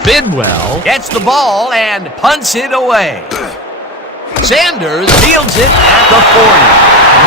Bidwell gets the ball and punts it away. Sanders fields it at the 40.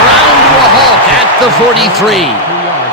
Ground to a halt at the 43.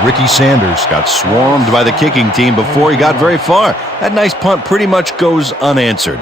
Ricky Sanders got swarmed by the kicking team before he got very far. That nice punt pretty much goes unanswered.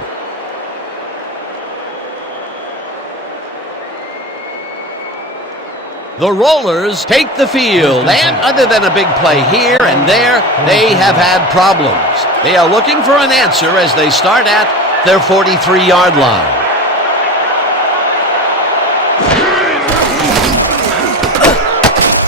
The Rollers take the field, and other than a big play here and there, they have had problems. They are looking for an answer as they start at their 43-yard line.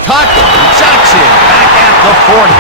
Cochran sacks him back at the 40.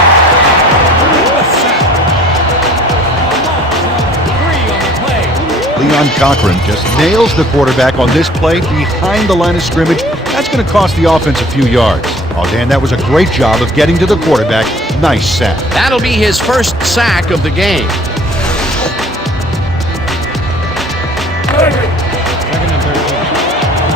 Leon Cochran just nails the quarterback on this play behind the line of scrimmage. That's going to cost the offense a few yards. Oh, Dan, that was a great job of getting to the quarterback. Nice sack. That'll be his first sack of the game.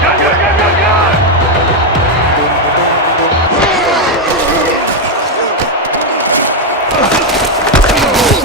Second and 13.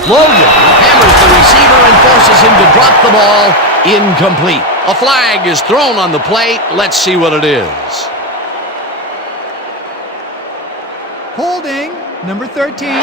Logan hammers the receiver and forces him to drop the ball. Incomplete. A flag is thrown on the play. Let's see what it is. Holding, number 13, defense,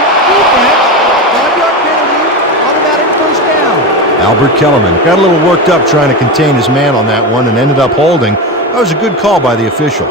5-yard penalty, automatic first down. Albert Kellerman got a little worked up trying to contain his man on that one and ended up holding. That was a good call by the official.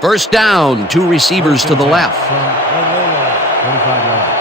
First down, two receivers to the left. From O'Rourke, 45 yards.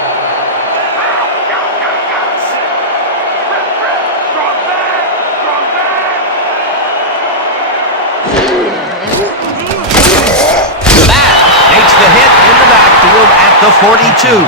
Makes the hit in the backfield at the 42.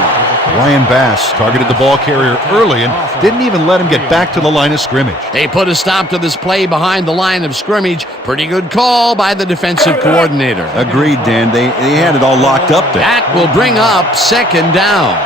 Ryan Bass targeted the ball carrier early and didn't even let him get back to the line of scrimmage. They put a stop to this play behind the line of scrimmage. Pretty good call by the defensive coordinator. Agreed, Dan. They had it all locked up there. That will bring up second down.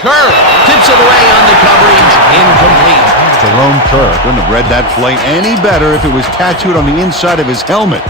Kerr tips it away on the coverage. Incomplete. Jerome Kerr couldn't have read that play any better if it was tattooed on the inside of his helmet.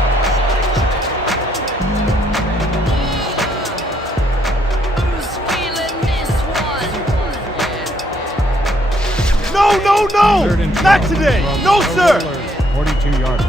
No! Third and 12 Not today! from No, sir! O'Rourke, 42 yards.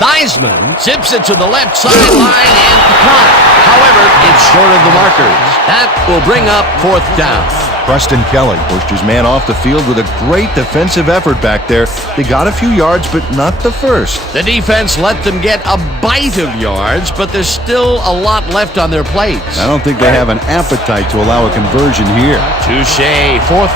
Theismann zips it to the left sideline and caught. However, it's short of the markers. That will bring up fourth down. Preston Kelly pushed his man off the field with a great defensive effort back there. They got a few yards, but not the first. The defense let them get a bite of yards, but there's still a lot left on their plates. I don't think they have an appetite to allow a conversion here. Touche. Fourth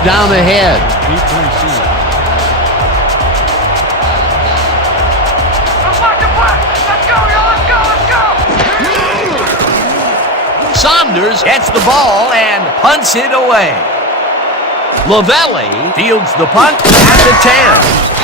down ahead. Deep to receive. Saunders gets the ball and punts it away. Lavelli fields the punt at the 10.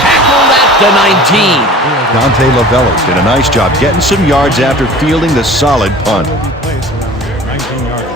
Tackled at the 19. Dante Lavelli did a nice job getting some yards after fielding the solid punt. Will be placed around 19 yards.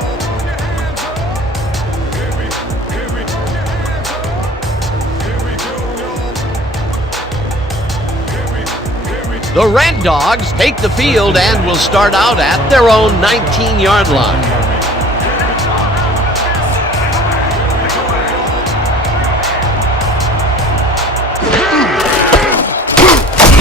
The Red Dogs take the field and will start out at their own 19-yard line.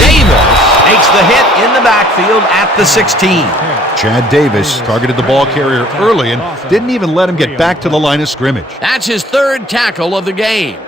Davis makes the hit in the backfield at the 16. Chad Davis targeted the ball carrier early and didn't even let him get back to the line of scrimmage. That's his third tackle of the game.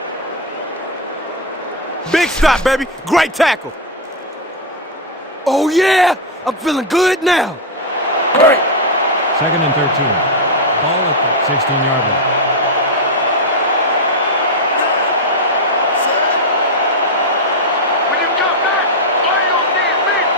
Big stop, baby. Great tackle. Oh, yeah. I'm feeling good now. Great. 2nd and 13. Ball at the 16-yard line. When you come back, play your defense.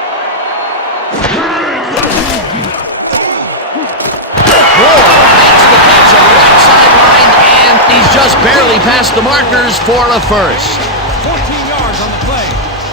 Moore makes the catch on the right sideline, and he's just barely past the markers for a first. 14 yards on the play.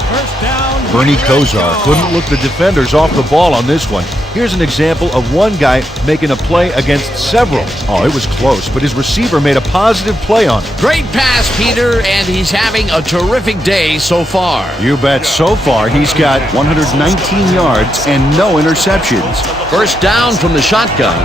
First down. Bernie Kosar couldn't look the defenders off the ball on this one. Here's an example of one guy making a play against several. Oh, it was close, but his receiver made a positive play on it. Great pass, Peter, and he's having a terrific day so far. You bet. So far, he's got 119 yards and no interceptions. First down from the shotgun.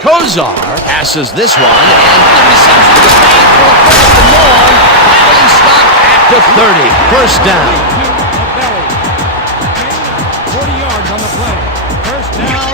Kosar passes this one, and the reception is made for a first and long. Finally stopped at the 30. First down. 40 yards on the play. First down.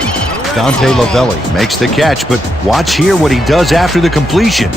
Dante Lavelli makes the catch, but watch here what he does after the completion.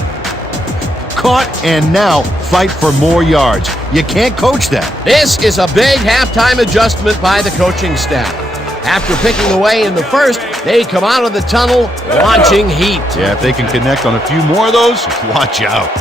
Caught, and now fight for more yards. You can't coach that. This is a big halftime adjustment by the coaching staff. After picking away in the first, they come out of the tunnel launching heat. Yeah, if they can connect on a few more of those, watch out.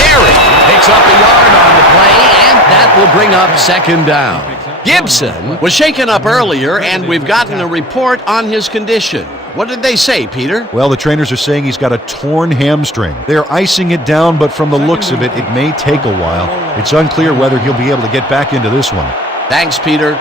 Perry picks up a yard on the play, and that will bring up second down. Gibson was shaken up earlier, and we've gotten a report on his condition. What did they say, Peter? Well, the trainers are saying he's got a torn hamstring. They're icing it down, but from the looks of it, it may take a while. It's unclear whether he'll be able to get back into this one. Thanks, Peter.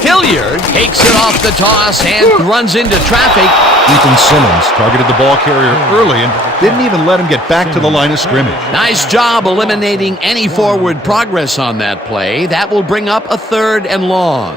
Hilliard takes it off the toss and runs into traffic. Ethan Simmons targeted the ball carrier early and didn't even let him get back to the line of scrimmage. Nice job eliminating any forward progress on that play. That will bring up a third and long.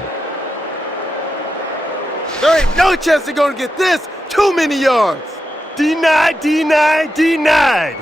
There ain't no chance they're going to get this. Too many yards. Denied, denied, denied.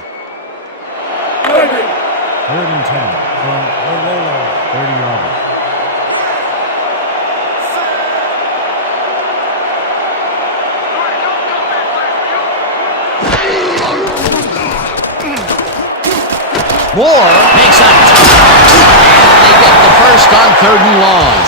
3rd and 10 from Ololo, 30-yard line. Moore makes a touchdown, and they get the first on 3rd and long.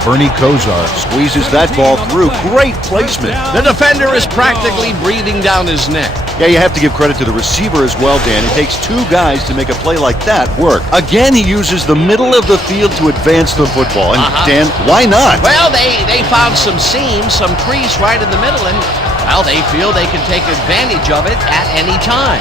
Bernie Kosar squeezes that ball through. Great placement. The defender is practically breathing down his neck. Yeah, you have to give credit to the receiver as well, Dan. It takes two guys to make a play like that work. Again, he uses the middle of the field to advance the football. And Dan, why not? Well, they found some seams, some crease right in the middle, and, well, they feel they can take advantage of it at any time.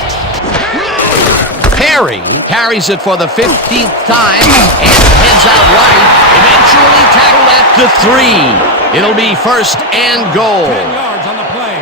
Perry carries it for the 15th time and heads out right, eventually tackled at the 3. It'll be first and goal. 10 yards on the play.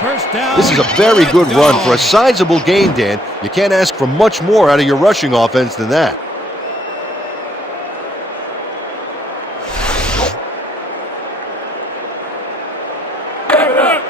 First down. This is a very good run for a sizable gain, Dan. You can't ask for much more out of your rushing offense than that.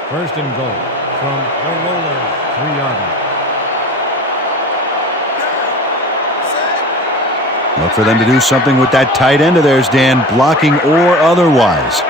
First and goal from Ololo, 3-yard line. Look for them to do something with that tight end of theirs, Dan, blocking or otherwise.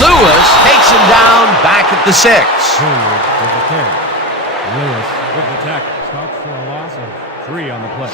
Lewis takes him down back at the 6. Hilliard with the carry. Lewis with the tackle. Stops for a loss of 3 on the play.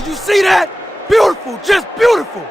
Did you see that? Beautiful, just beautiful.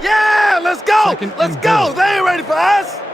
Yeah, let's go. Let's go. They ain't ready for us.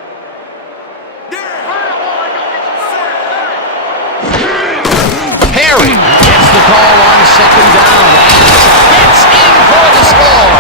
Perry gets the call on second down and gets in for the score.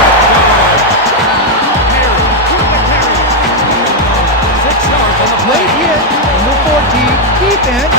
6 yards on the play. Late hit, number 14, defense.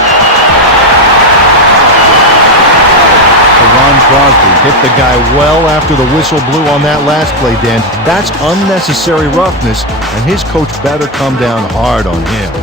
Ron Crosby hit the guy well after the whistle blew on that last play, Dan. That's unnecessary roughness, and his coach better come down hard on him.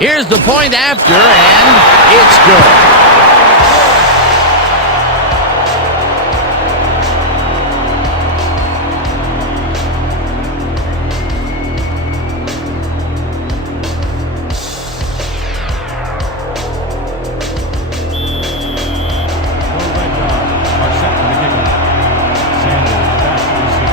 Here's the point after, and it's good.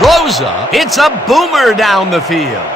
Rosa hits a boomer down the field.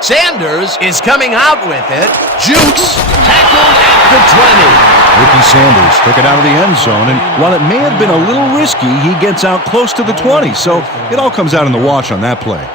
Sanders is coming out with it. Jukes tackled at the 20. Ricky Sanders took it out of the end zone, and while it may have been a little risky, he gets out close to the 20, so it all comes out in the wash on that play.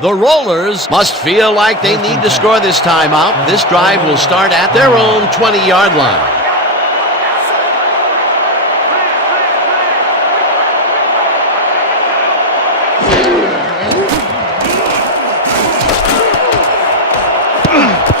The Rollers must feel like they need to score this timeout. This drive will start at their own 20-yard line.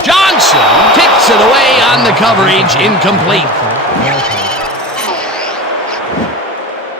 Johnson kicks it away on the coverage, incomplete.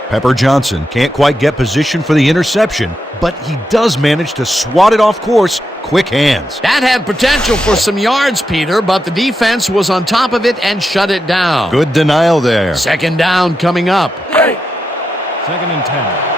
Pepper Johnson can't quite get position for the interception, but he does manage to swat it off course. Quick hands. That had potential for some yards, Peter, but the defense was on top of it and shut it down. Good denial there. Second down coming up. Second and 10.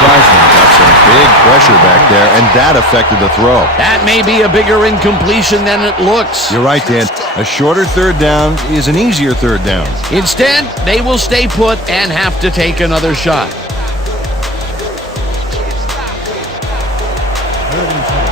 Got some big pressure back there, and that affected the throw. That may be a bigger incompletion than it looks. You're right, Dan. A shorter third down is an easier third down. Instead, they will stay put and have to take another shot. Third and 10.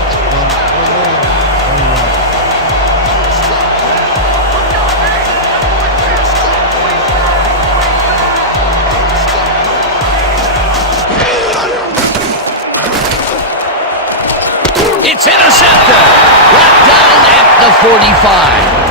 It's intercepted. Brought down at the 45.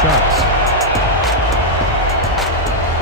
Sharps.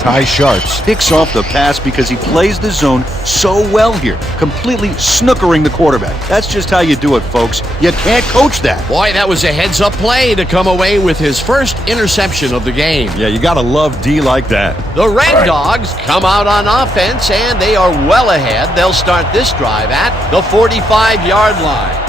Ty Sharps picks off the pass because he plays the zone so well here, completely snookering the quarterback. That's just how you do it, folks. You can't coach that. Boy, that was a heads-up play to come away with his first interception of the game. Yeah, you gotta love D like that. The Red Dogs come out on offense, and they are well ahead. They'll start this drive at the 45-yard line.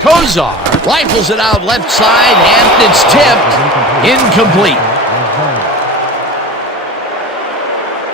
Kozar rifles it out left side, and it's tipped. Incomplete.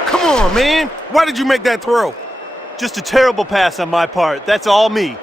Come on, man. Why did you make that throw? Just a terrible pass on my part. That's all me.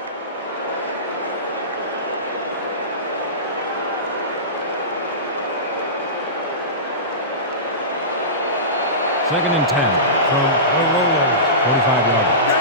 Second and 10 from the Rollers. 45-yard line.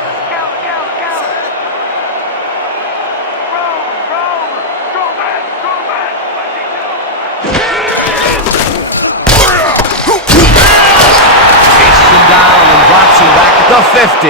The 50.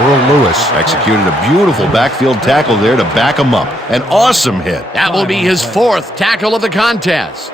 Earl Lewis executed a beautiful backfield tackle there to back him up. An awesome hit. That will be his fourth tackle of the contest.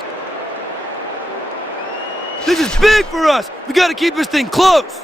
This is big for us. We got to keep this thing close.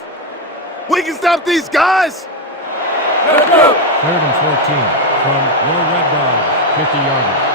We can stop these guys. Third and 14 from your Red Dogs. 50-yard line.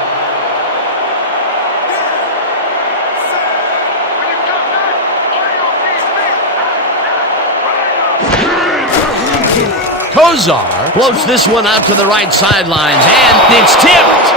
Rosar floats this one out to the right sidelines, and it's tipped.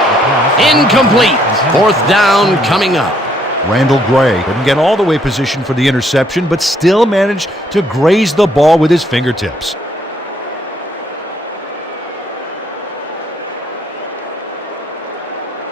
Incomplete. Fourth down coming up. Randall Gray couldn't get all the way positioned for the interception, but still managed to graze the ball with his fingertips.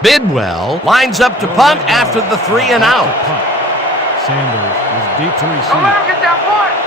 Bidwell lines up to punt after the 3 and out. Sanders is deep to Don't let receive. him get that point.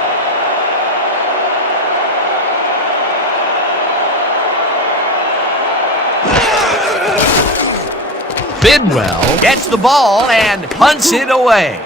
Bidwell gets the ball and punts it away.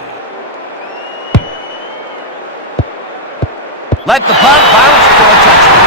Let the punt bounce for a touchdown.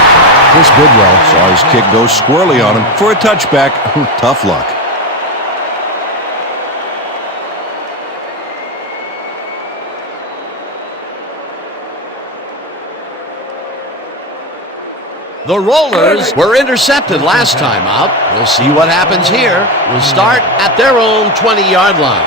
Chris Bidwell saw his kick go squirrely on him for a touchback. Tough luck. The Rollers were intercepted last time out. We'll see what happens here. We'll start at their own 20-yard line.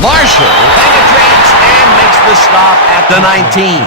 Marshall penetrates and makes the stop at the 19.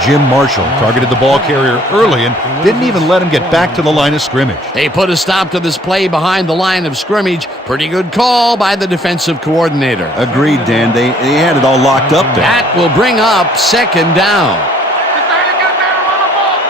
Jim Marshall targeted the ball carrier early and didn't even let him get back to the line of scrimmage. They put a stop to this play behind the line of scrimmage. Pretty good call by the defensive coordinator. Agreed, Dan. They had it all locked up there. That will bring up second down. Just trying to get there and run the ball.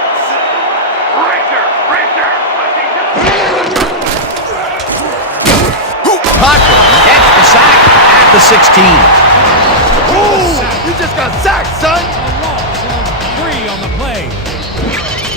Right there. Cochran gets the sack at the 16. Ooh, you just got sacked, son.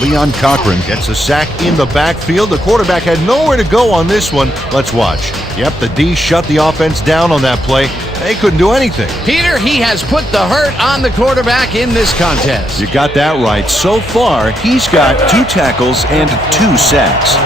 Leon Cochran gets a sack in the backfield. The quarterback had nowhere to go on this one. Let's watch. Yep, the D shut the offense down on that play. They couldn't do anything. Peter, he has put the hurt on the quarterback in this contest. You got that right. So far, he's got 2 tackles and 2 sacks.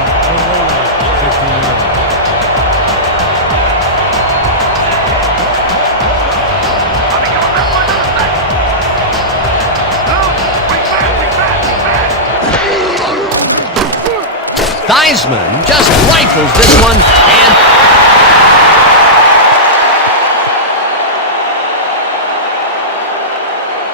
Theismann just rifles this one, and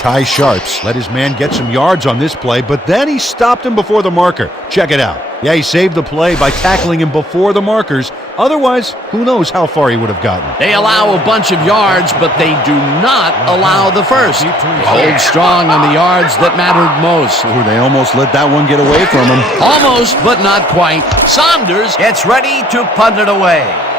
Ty Sharps let his man get some yards on this play, but then he stopped him before the marker. Check it out. Yeah, he saved the play by tackling him before the markers. Otherwise, who knows how far he would have gotten. they allow a bunch of yards, but they do not allow the first. They hold strong on the yards that mattered most. Ooh, they almost let that one get away from him. Almost, but not quite. Saunders gets ready to punt it away.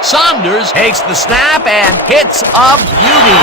Saunders takes the snap and hits a beauty.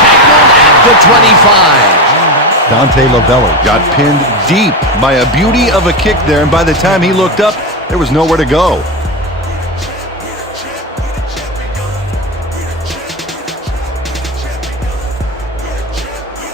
Tackled at the 25. Dante Lavelli got pinned deep by a beauty of a kick there, and by the time he looked up, there was nowhere to go.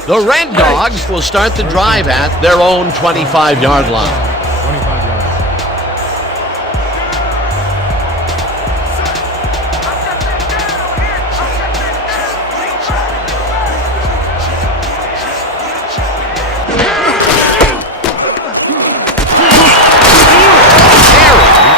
The Red Dogs will start the drive at their own 25-yard line. 25 yards.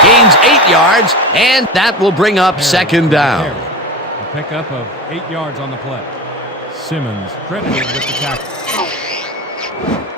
Gains 8 yards, and that will bring up second down. A pickup of 8 yards on the play. Simmons credited with the tackle.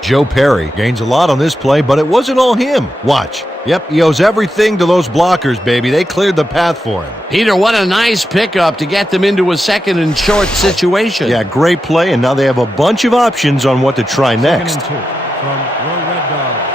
Joe Perry gains a lot on this play, but it wasn't all him. Watch. Yep, he owes everything to those blockers, baby. They cleared the path for him. Peter, what a nice pickup to get them into a second and short situation. Yeah, great play, and now they have a bunch of options on what to try next. Second and 2 from your Red Dogs.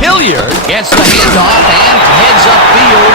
Hilliard gets the handoff and heads upfield.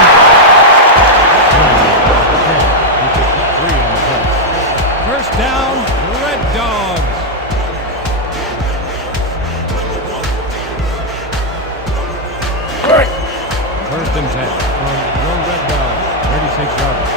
First down, Red Dogs. First and 10 from your Red Dogs. 36 yards.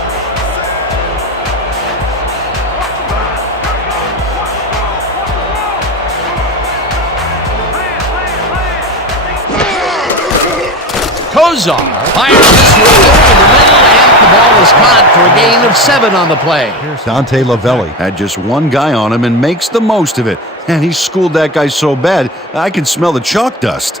Kozar fires this one over the middle, and the ball is caught for a gain of 7 on the play. Dante Lavelli had just one guy on him and makes the most of it. And he schooled that guy so bad, I can smell the chalk dust.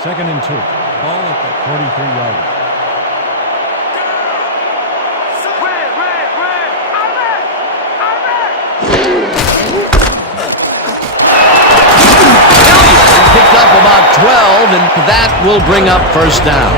2nd and 2. Ball at the 43-yard line. Picked up about 12, and that will bring up first down.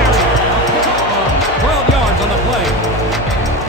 12 yards on the play.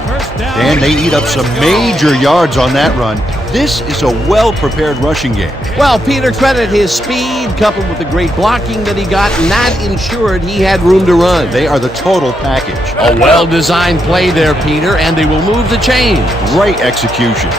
First down. And they eat up some major yards on that run. This is a well-prepared rushing game. Well, Peter, credit his speed coupled with the great blocking that he got, and that ensured he had room to run. They are the total package. A well-designed play there, Peter, and they will move the chains. Great execution.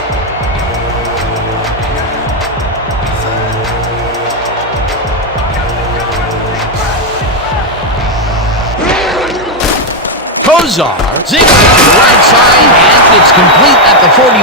Kozar zigs on the right side, and it's complete at the 41,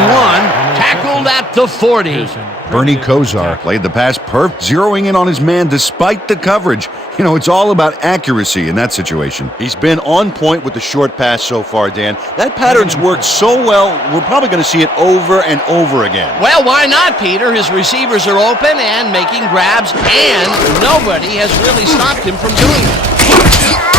tackled at the 40. Bernie Kozar played the pass perfect, zeroing in on his man despite the coverage. You know, it's all about accuracy in that situation. He's been on point with the short pass so far, Dan. That pattern's worked so well, we're probably going to see it over and over again. Well, why not, Peter? His receivers are open and making grabs, and nobody has really stopped him from doing it.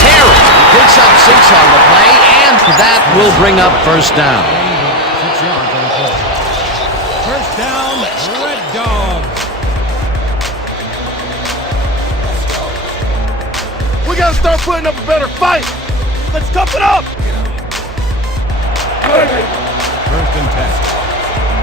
Terry picks up 6 on the play, and that will bring up first down. 6 yards on the play. First down, Red Dog. We gotta start putting up a better fight. Let's tough it up. First and 10.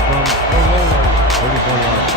From the roller, 34 yards.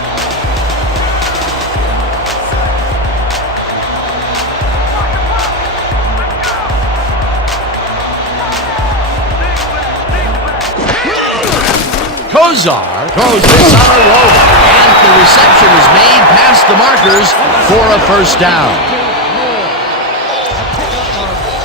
Kozar throws this on a rope, and the reception is made past the markers for a first down.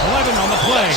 11 on the play.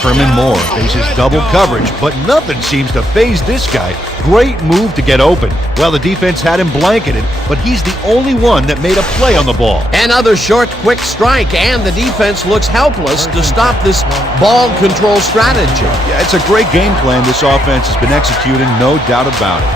Herman Moore faces double coverage, but nothing seems to faze this guy. Great move to get open. Well, the defense had him blanketed, but he's the only one that made a play on the ball. Another short, quick strike, and the defense looks helpless to stop this ball control strategy. Yeah, it's a great game plan this offense has been executing, no doubt about it.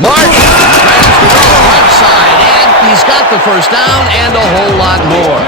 Martin tries to go left side, and he's got the first down and a whole lot more.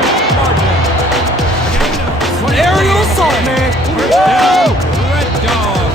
Aerial assault, man. First down, Red Dog.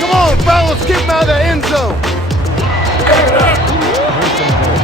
Come on, fellas, get him out of the end zone. First and goal.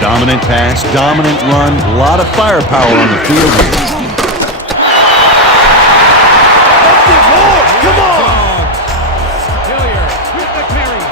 Dominant pass, dominant run, a lot of firepower on the field here. Let's get more. Come on. Dogs. Hillier with the carry.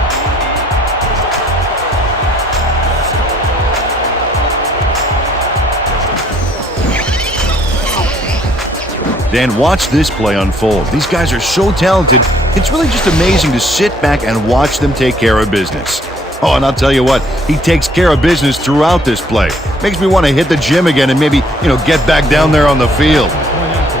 Dan, watch this play unfold. These guys are so talented, it's really just amazing to sit back and watch them take care of business. Oh, and I'll tell you what, he takes care of business throughout this play. Makes me want to hit the gym again and maybe, get back down there on the field. Point after.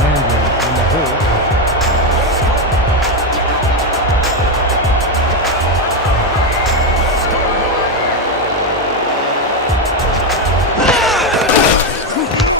Landry in the hole.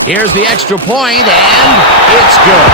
Here's the extra point, and it's good.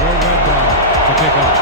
Your Red Dog to kick off.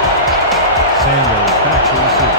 Sanders back to receive.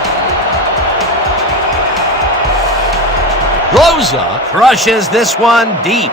Rosa crushes this one deep.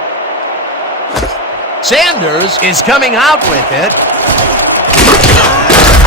Sanders is coming out with it.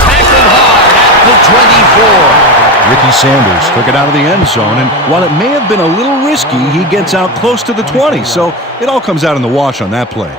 Tackled hard at the 24. Ricky Sanders took it out of the end zone, and while it may have been a little risky, he gets out close to the 20, so it all comes out in the wash on that play.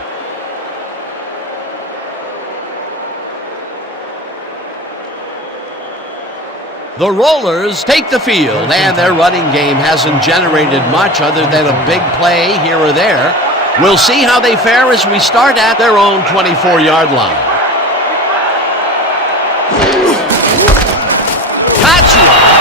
The Rollers take the field, and their running game hasn't generated much other than a big play here or there. We'll see how they fare as we start at their own 24-yard line.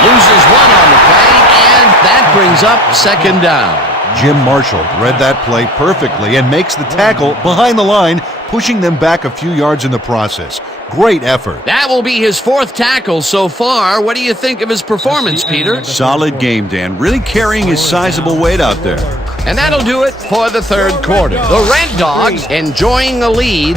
Loses one on the play, and that brings up second down. Jim Marshall read that play perfectly and makes the tackle behind the line, pushing them back a few yards in the process. Great effort. That will be his fourth tackle so far. What do you think of his performance, Peter? Solid game, Dan. Really carrying his sizable weight out there. And that'll do it for the third quarter. The Red Dogs enjoying a lead,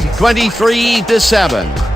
23-7.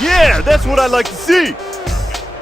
Yeah, that's what I like to see.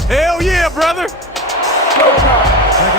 Hell yeah, brother. Second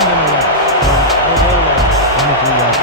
and 11 from the goal line, 23 yards.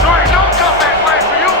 There ain't no comeback plan for you.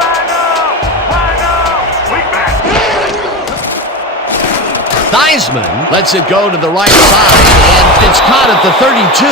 Line up. We back. Theismann lets it go to the right side, and it's caught at the 32.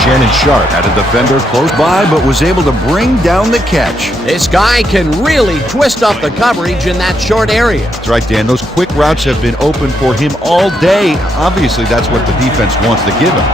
Shannon Sharp had a defender close by, but was able to bring down the catch. This guy can really twist up the coverage in that short area. That's right, Dan. Those quick routes have been open for him all day. Obviously, that's what the defense wants to give him.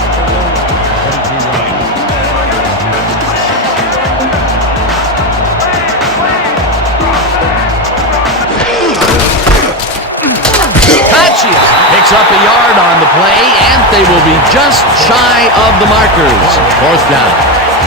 Picks up a yard on the play, and they will be just shy of the markers. Fourth down.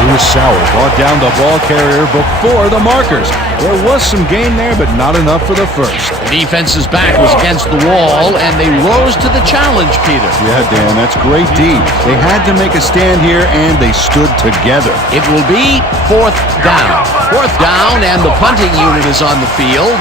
Lewis Sauer brought down the ball carrier before the markers. There was some gain there, but not enough for the first. The defense's back was against the wall, and they rose to the challenge, Peter. Yeah, Dan, that's great D. They had to make a stand here, and they stood together. It will be fourth down. Fourth down, and the punting unit is on the field.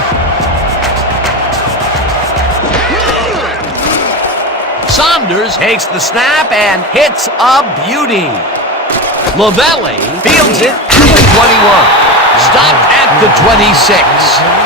Saunders takes the snap and hits a beauty. Lavelli fields it to the 21. Stopped at the 26.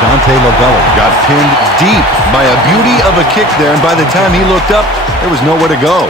Dante Lavelli got pinned deep by a beauty of a kick there, and by the time he looked up, there was nowhere to go.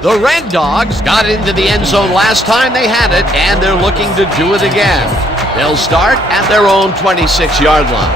The Red Dogs got into the end zone last time they had it, and they're looking to do it again. They'll start at their own 26-yard line.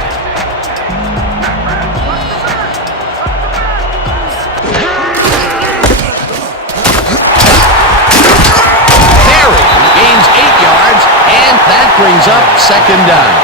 Perry gains 8 yards, and that brings up second down.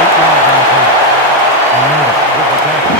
8 yards on the play. And made it with the tackle.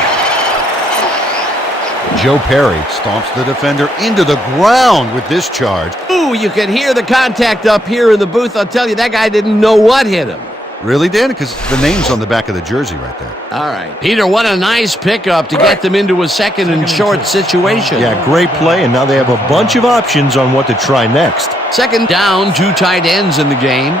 Joe Perry stomps the defender into the ground with this charge. Ooh, you can hear the contact up here in the booth. I'll tell you, that guy didn't know what hit him. Really, Dan? Because the name's on the back of the jersey right there. All right. Peter, what a nice pickup to get them into a second and short situation. Yeah, great play, and now they have a bunch of options on what to try next. Second down, 2 tight ends in the game.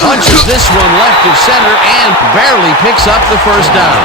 Punches this one left of center and barely picks up the first down.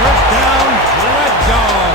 First down, Red Dog.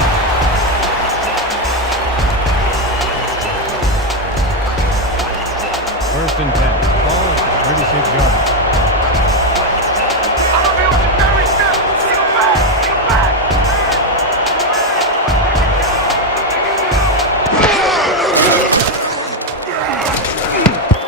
First and 10. Ball at the 36-yard line.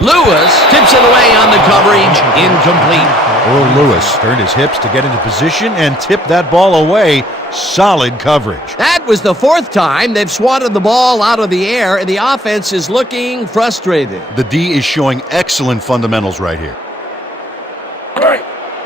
Lewis tips it away on the coverage, incomplete. Earl Lewis turned his hips to get into position and tipped that ball away. Solid coverage. That was the fourth time they've swatted the ball out of the air, and the offense is looking frustrated. The D is showing excellent fundamentals right here.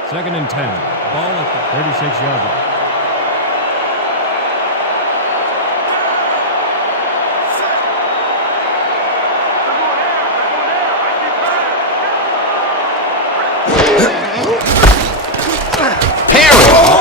Second and 10. Ball at the 36-yard line.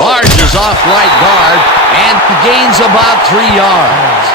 Barges off right guard and gains about 3 yards.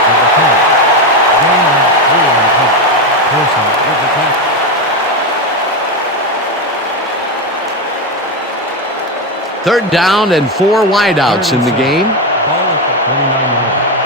Third down and 4 wideouts in the game. Ball at the 39-yard line.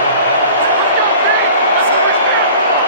Let's go, B! That's what we're here for!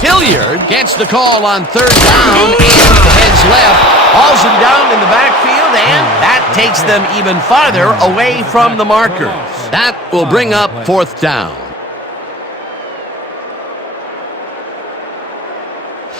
Hilliard gets the call on third down and heads left. Hauls him down in the backfield, and that takes them even farther away from the markers. That will bring up fourth down.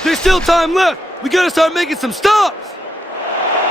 There's still time left. We gotta start making some stops.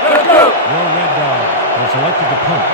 Your Red Dogs have selected to punt.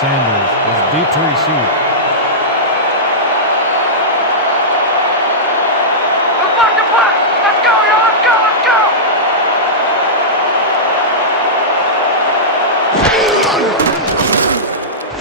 Sanders is deep to receive. Let's mark the punt! Let's go, yo! Let's go! Let's go!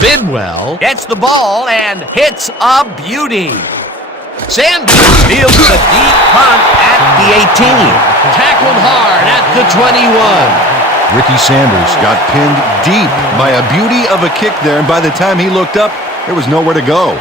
Bidwell gets the ball and hits a beauty. Sanders fields a deep punt at the 18. Tackled hard at the 21. Ricky Sanders got pinned deep by a beauty of a kick there, and by the time he looked up, there was nowhere to go.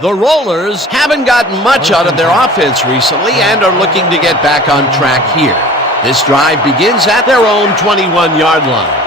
The Rollers haven't gotten much out of their offense recently and are looking to get back on track here. This drive begins at their own 21-yard line.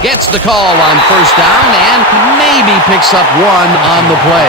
Gets the call on first down and maybe picks up one on the play.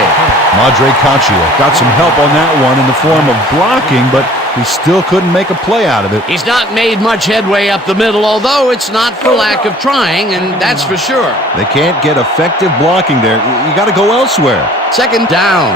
Madre Caccia got some help on that one in the form of blocking, but he still couldn't make a play out of it. He's not made much headway up the middle, although it's not for lack of trying, and that's for sure. They can't get effective blocking there. You got to go elsewhere. Second down,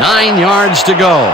9 yards to go.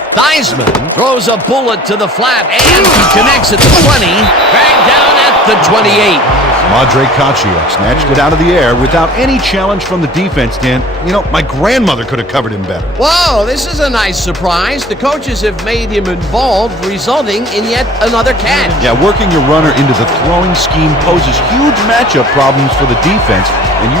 Theismann throws a bullet to the flat, and he connects at the 20, dragged down at the 28. Madre Caccia snatched it out of the air without any challenge from the defense, Dan. You know, my grandmother could have covered him better. Whoa, this is a nice surprise. The coaches have made him involved, resulting in yet another catch. Yeah, working your runner into the throwing scheme poses huge matchup problems for the defense, and you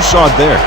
saw it there.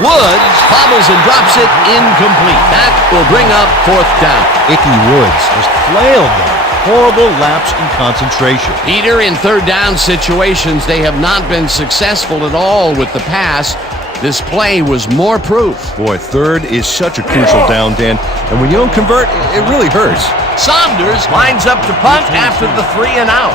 Woods bobbles and drops it incomplete. That will bring up fourth down. Icky Woods just flailed them. Horrible lapse in concentration. Peter, in third down situations, they have not been successful at all with the pass. This play was more proof. Boy, third is such a crucial down, Dan, and when you don't convert, it really hurts. Saunders lines up to punt after the 3 and out.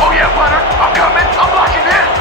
Oh yeah, punter! I'm coming! I'm locking in!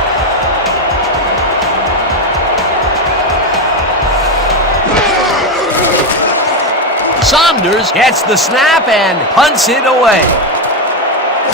Saunders gets the snap and punts it away.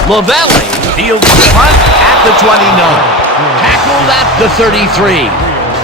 Lavelli fields the punt at the 29. Tackled at the 33.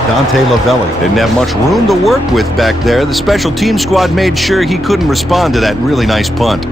Dante Lavelli didn't have much room to work with back there. The special team squad made sure he couldn't respond to that really nice punt.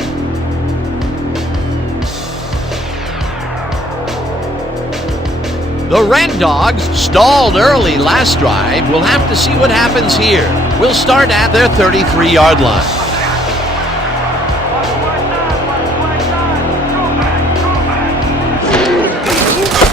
The Red Dogs stalled early last drive. We'll have to see what happens here. We'll start at their 33-yard line.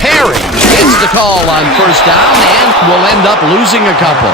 Perry gets the call on first down and will end up losing a couple.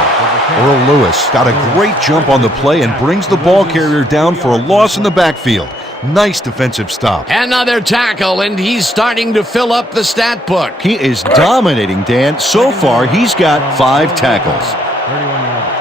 Earl Lewis got a great jump on the play and brings the ball carrier down for a loss in the backfield. Nice defensive stop. Another tackle, and he's starting to fill up the stat book. He is dominating, Dan. So far, he's got 5 tackles. 31-yard line.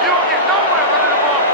You don't get nowhere running the ball!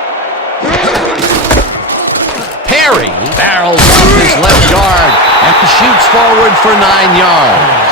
Perry barrels off his left guard and shoots forward for 9 yards.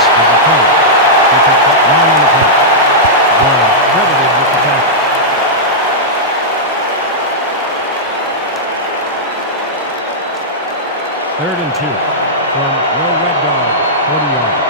Third and 2 from your Red Dogs, 40 yards.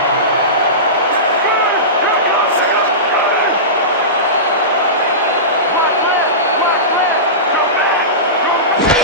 Watch left! Watch left! Go back! Go back!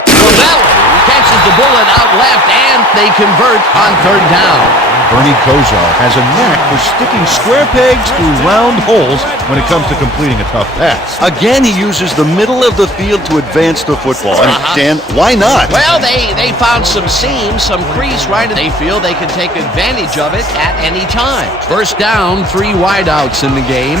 Lavelli catches the bullet out left, and they convert on third down. Bernie Kosar has a knack for sticking square pegs through round holes when it comes to completing a tough pass. Again, he uses the middle of the field to advance the football. And Dan, why not? Well, they found some seams, some crease right, and they feel they can take advantage of it at any time. First down, 3 wideouts in the game.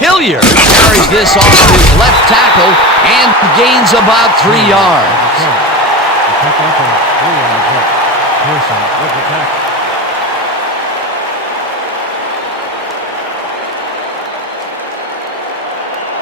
Hilliard carries this off his left tackle and gains about 3 yards. Pick up a 3 on the play. Pearson with the tackle.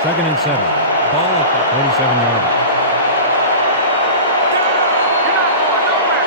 Second and 7. Ball at the 37-yard line. You're not going nowhere.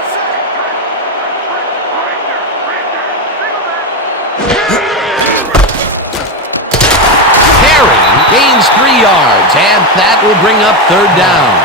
Perry gains 3 yards, and that will bring up 3rd down.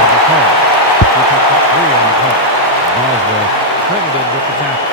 He picked up 3 on the play. Boswell credited with the tackle.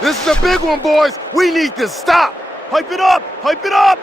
This is a big one, boys. We need to stop. Hype it up! Hype it up!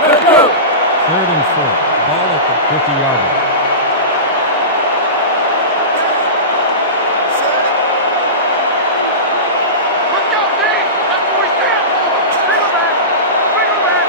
Let's go. 3rd and 4. Ball at the 50-yard line. Let's go, D. That's what we stand for. Single back.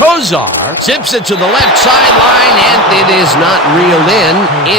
Kosar zips it to the left sideline, and it is not reeled in.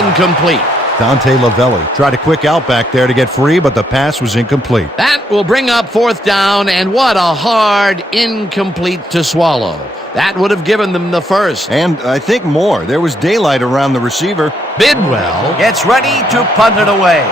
Incomplete. Dante Lavelli tried a quick out back there to get free, but the pass was incomplete. That will bring up 4th down, and what a hard incomplete to swallow. That would have given them the first. And I think more. There was daylight around the receiver. Bidwell gets ready to punt it away.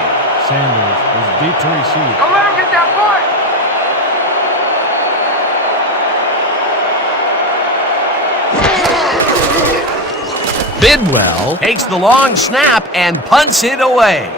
Sanders is deep to receive. Don't let him get that point. Bidwell takes the long snap and punts it away.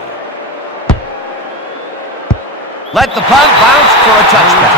Let the punt bounce for a touchback.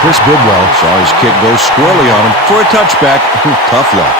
Chris Bidwell saw his kick go squirrely on him for a touchback. Tough luck.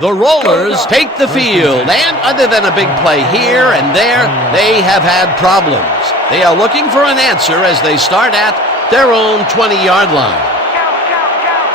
The Rollers take the field, and other than a big play here and there, they have had problems. They are looking for an answer as they start at their own 20-yard line. Count, count, count.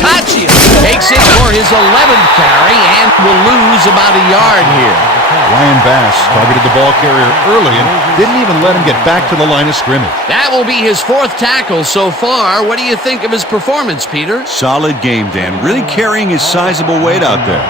Tachia takes it for his 11th carry and will lose about a yard here. Ryan Bass targeted the ball carrier early and didn't even let him get back to the line of scrimmage. That will be his 4th tackle so far. What do you think of his performance, Peter? Solid game, Dan. Really carrying his sizable weight out there.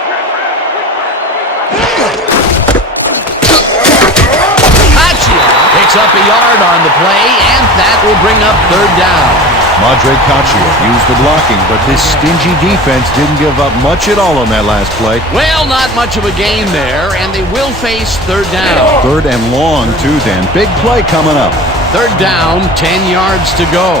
Tachia picks up a yard on the play, and that will bring up 3rd down. Madre Caccia used the blocking, but this stingy defense didn't give up much at all on that last play. Well, not much of a gain there, and they will face 3rd down. 3rd and long, too, Dan. Big play coming up. 3rd down, 10 yards to go.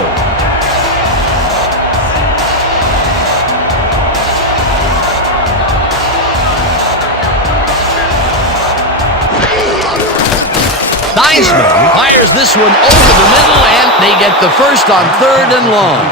Theismann fires this one over the middle, and they get the first on 3rd and long.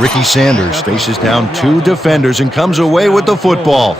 Ricky Sanders faces down 2 defenders and comes away with the football.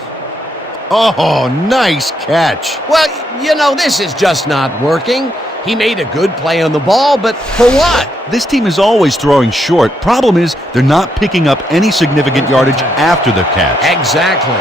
Oh, nice catch. Well, you know, this is just not working. He made a good play on the ball, but for what? This team is always throwing short. Problem is, they're not picking up any significant yardage after the catch. Exactly.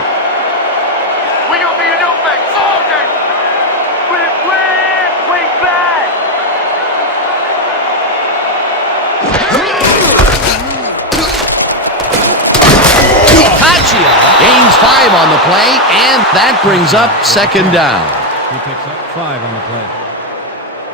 We gonna be in your face all day. Way back. Tachia gains 5 on the play, and that brings up 2nd down. He picks up 5 on the play.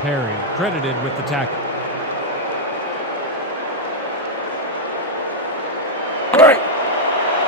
Perry credited with the tackle. Great.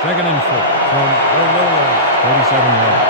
2nd and 4 from the Rollers, 37 yards.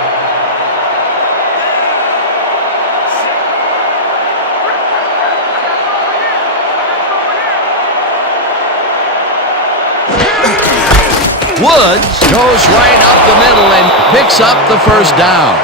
Woods goes right up the middle and picks up the 1st down.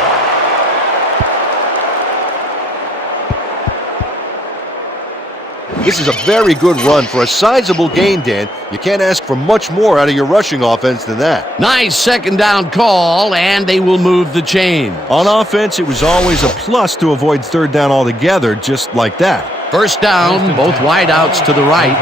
This is a very good run for a sizable gain, Dan. You can't ask for much more out of your rushing offense than that. Nice second down call, and they will move the chain. On offense, it was always a plus to avoid third down altogether, just like that. First down, both wideouts to the right.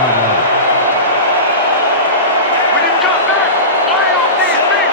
When you got back, eye on these feet.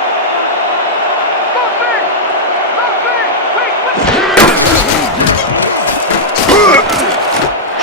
Look me.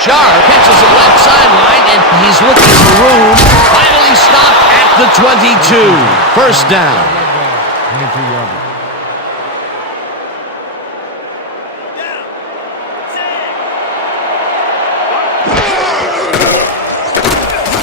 Sharp pitches it left sideline, and he's looking for room. Finally stopped at the 22. First down. 22-yarder.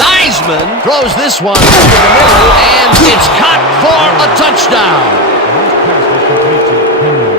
Heisman throws this one over the middle, and it's caught for a touchdown. Last pass was complete to Henry.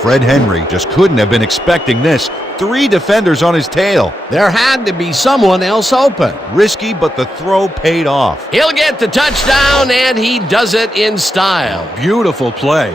Fred Henry just couldn't have been expecting this. 3 defenders on his tail. There had to be someone else open. Risky, but the throw paid off. He'll get the touchdown, and he does it in style. Beautiful play.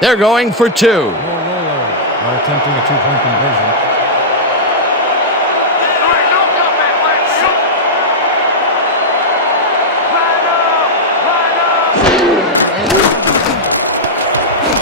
They're going for 2. Rollers are attempting a two-point conversion.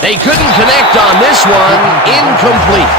They couldn't connect on this one. Incomplete.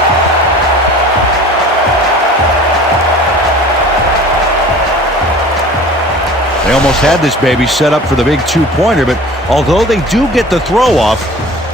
They almost had this baby set up for the big 2-pointer, but although they do get the throw off,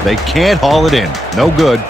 they can't haul it in. No good.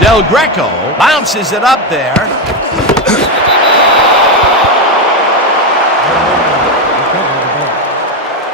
Del Greco bounces it up there.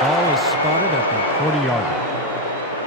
Ball is spotted at the 40-yard line.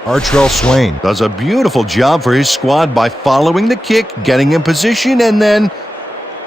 Artrell Swain does a beautiful job for his squad by following the kick, getting in position, and then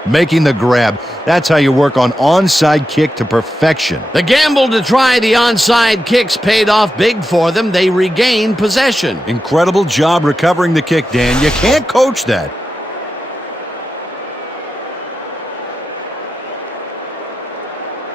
making the grab. That's how you work on onside kick to perfection. The gamble to try the onside kicks paid off big for them. They regained possession. Incredible job recovering the kick, Dan. You can't coach that.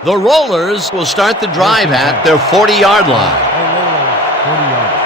The Rollers will start the drive at their 40-yard line. 40-yard line.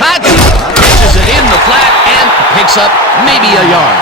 Catches it in the flat and picks up maybe a yard.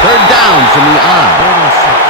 Third down from the eye. 46.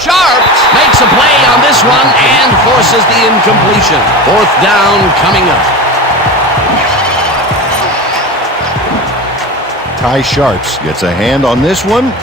Sharps makes a play on this one and forces the incompletion. Fourth down coming up. Ty Sharps gets a hand on this one.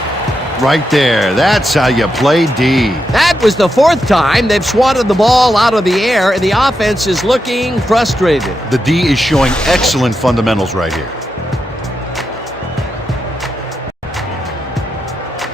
Right there. That's how you play D. That was the 4th time they've swatted the ball out of the air, and the offense is looking frustrated. The D is showing excellent fundamentals right here.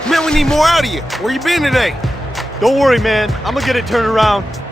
Man, we need more out of you. Where you been today? Don't worry, man. I'm gonna get it turned around. 46.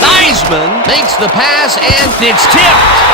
Heisman makes the pass, and it's tipped.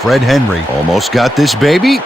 Fred Henry almost got this baby,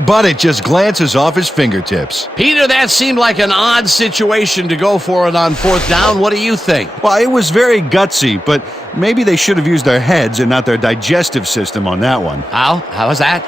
but it just glances off his fingertips. Peter, that seemed like an odd situation to go for it on 4th down. What do you think? Well, it was very gutsy, but maybe they should have used their heads and not their digestive system on that one. How was that?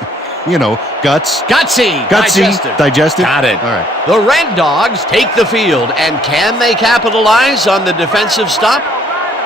guts. Gutsy. Digested. Got it. All right. The Red Dogs take the field, and can they capitalize on the defensive stop?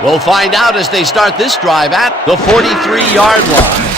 We'll find out as they start this drive at the 43-yard line.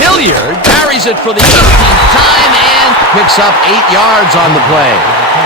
Hilliard carries it for the 18th time and picks up 8 yards on the play.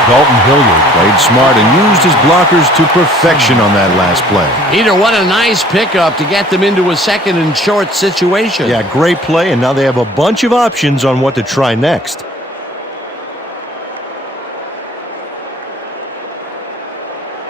Dalton Hilliard played smart and used his blockers to perfection on that last play. Peter, what a nice pickup to get them into a second and short situation. Yeah, great play, and now they have a bunch of options on what to try next.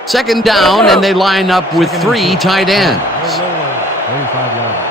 Second down, and they line up with 3 tight ends. 35 yards.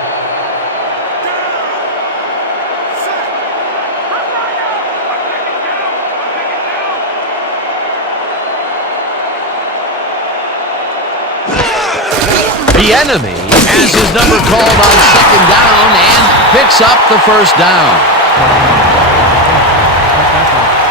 The enemy has his number called on second down and picks up the first down.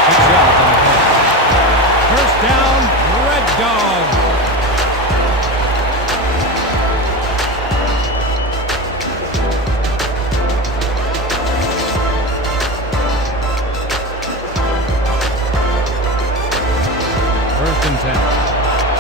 6 yards on the play. First down, Red Dogs. First and 10.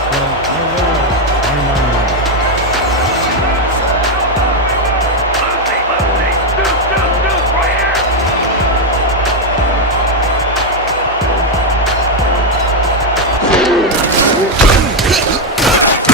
From their 29 yards.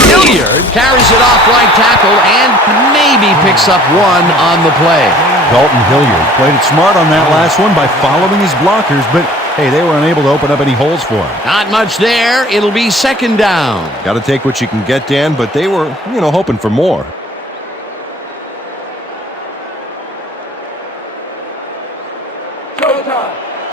Hilliard carries it off right tackle and maybe picks up 1 on the play. Dalton Hilliard played it smart on that last one by following his blockers, but hey, they were unable to open up any holes for him. Not much there. It'll be second down. Got to take what you can get, Dan, but they were, hoping for more.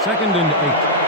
Second and 8.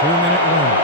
Two-minute warning.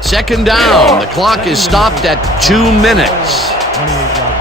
Second down. The clock is stopped at 2 minutes. 28 yards.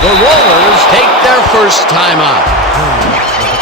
The Rollers take their first timeout.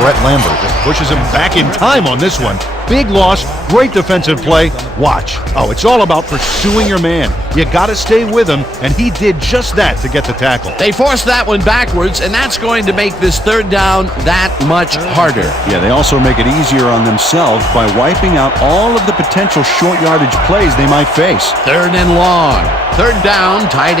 Brett Lambert pushes him back in time on this one. Big loss, great defensive play. Watch. Oh, it's all about pursuing your man. You got to stay with him, and he did just that to get the tackle. They forced that one backwards, and that's going to make this third down that much harder. Yeah, they also make it easier on themselves by wiping out all of the potential short yardage plays they might face. Third and long. Third down, tight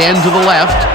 end to the left.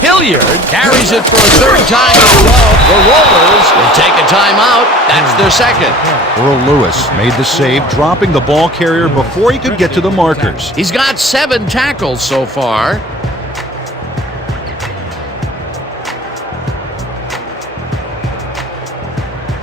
Hilliard carries it for a third time in a row. The Rollers will take a timeout. That's their second. Earl Lewis made the save, dropping the ball carrier before he could get to the markers. He's got 7 tackles so far.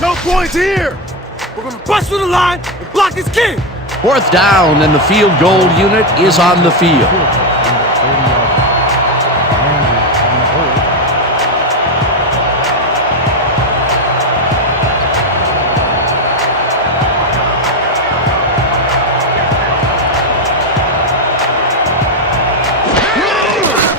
No points here. We're going to bust through the line and block this kid. Fourth down, and the field goal unit is on the field.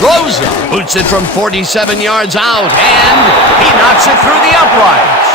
Rosa boots it from 47 yards out, and he knocks it through the uprights.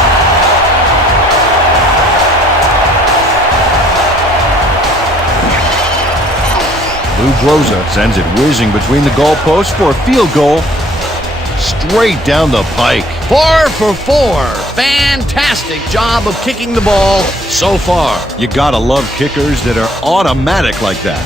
Lou Groza sends it whizzing between the goalposts for a field goal straight down the pike. 4 for 4. Fantastic job of kicking the ball so far. You gotta love kickers that are automatic like that.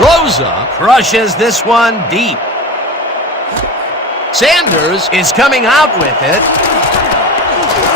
Rosa crushes this one deep. Sanders is coming out with it.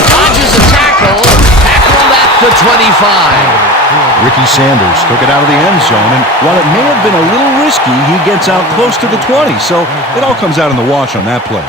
Dodges a tackle. Tackled at the 25. Ricky Sanders took it out of the end zone, and while it may have been a little risky, he gets out close to the 20, so it all comes out in the wash on that play.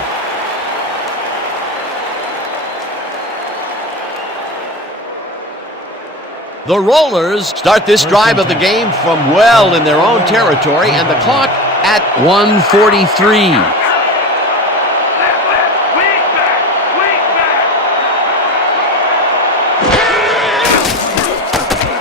The Rollers start this drive of the game from well in their own territory, and the clock at 1:43.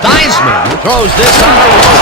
Theismann throws this on the rope.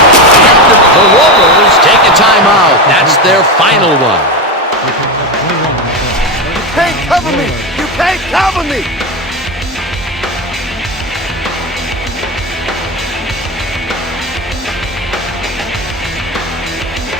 The Rollers take a timeout. That's their final one. You can't cover me! You can't cover me!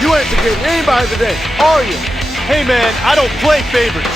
You ain't forgetting anybody today, are you? Hey, man, I don't play favorites.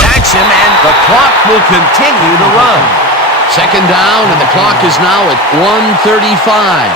Sacks him, and the clock will continue to run. Second down, and the clock is now at 1:35.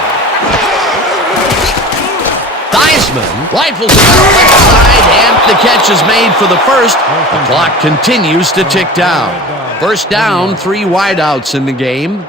Theismann rifles it out left side, and the catch is made for the first. The clock continues to tick down. First down, 3 wideouts in the game.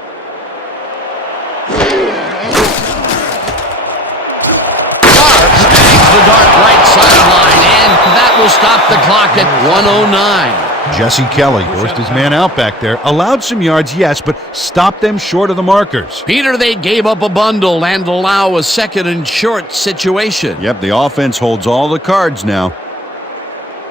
Sharp snags the dark right sideline, and that will stop the clock at 1:09. Jesse Kelly forced his man out back there, allowed some yards, yes, but stopped them short of the markers. Peter, they gave up a bundle and allow a second and short situation. Yep, the offense holds all the cards now.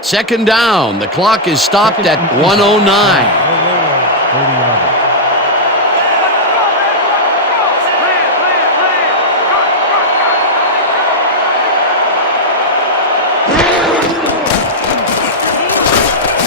Second down, the clock is stopped at 1:09. 30 yards.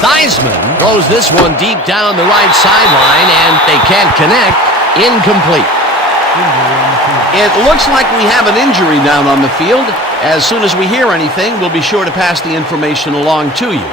Theismann throws this one deep down the right sideline, and they can't connect. Incomplete. It looks like we have an injury down on the field. As soon as we hear anything, we'll be sure to pass the information along to you.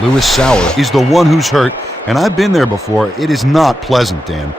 Lewis Sauer is the one who's hurt, and I've been there before. It is not pleasant, Dan.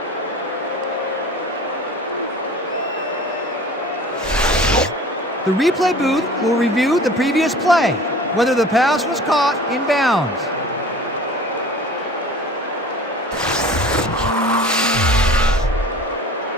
The replay booth will review the previous play, whether the pass was caught in bounds.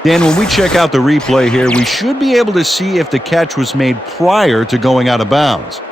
Dan, when we check out the replay here, we should be able to see if the catch was made prior to going out of bounds.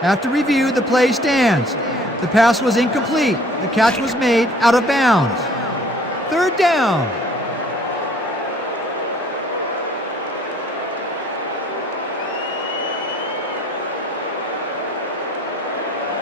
After review, the play stands. The pass was incomplete. The catch was made out of bounds. Third down.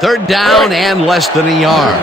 Third down and less than a yard.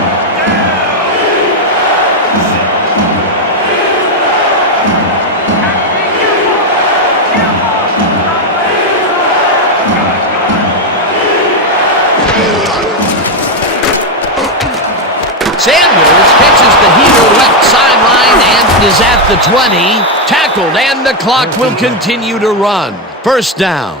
Sanders catches the heater left sideline and is at the 20. Tackled, and the clock will continue to run. First down.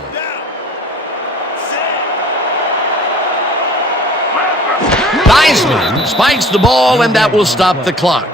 Theismann spikes the ball, and that will stop the clock.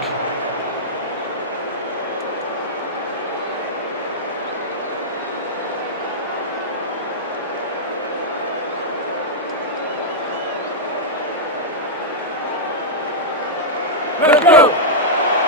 Let's go.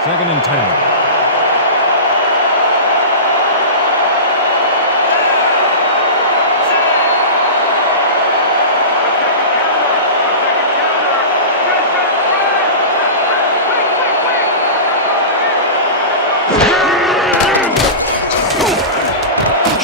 Second and 10.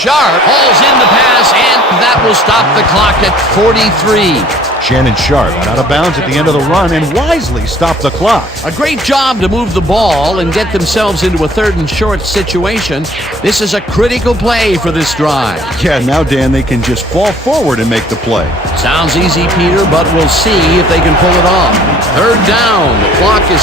Sharp hauls in the pass, and that will stop the clock at 43. Shannon Sharp got out of bounds at the end of the run and wisely stopped the clock. A great job to move the ball and get themselves into a third and short situation. This is a critical play for this drive. Yeah, now, Dan, they can just fall forward and make the play. Sounds easy, Peter, but we'll see if they can pull it off. Third down. The clock is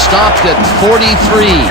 stopped at 43.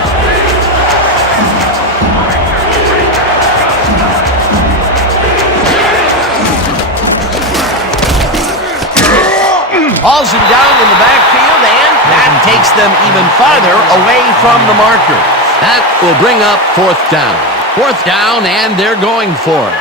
hauls him down in the backfield, and that takes them even farther away from the marker. That will bring up 4th down. 4th down, and they're going for it.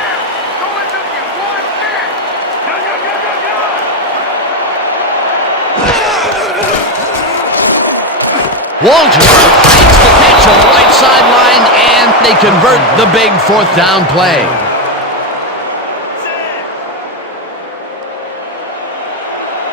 Walter makes the catch on the right sideline, and they convert the big 4th down play.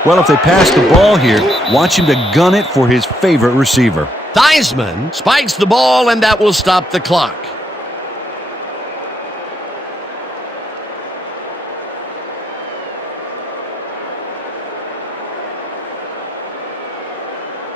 Well, if they pass the ball here, watch him to gun it for his favorite receiver. Theismann spikes the ball, and that will stop the clock.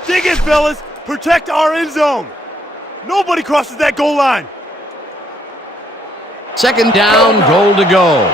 Dig it, fellas. Protect our end zone. Nobody crosses that goal line. 2nd down, goal to go.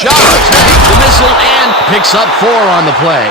Shaw takes the missile and picks up 4 on the play.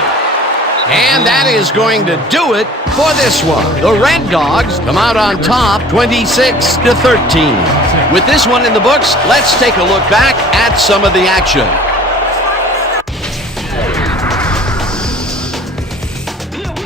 And that is going to do it for this one. The Red Dogs come out on top 26-13. With this one in the books, let's take a look back at some of the action.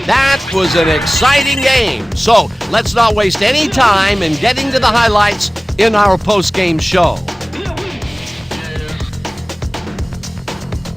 That was an exciting game. So let's not waste any time in getting to the highlights in our post-game show.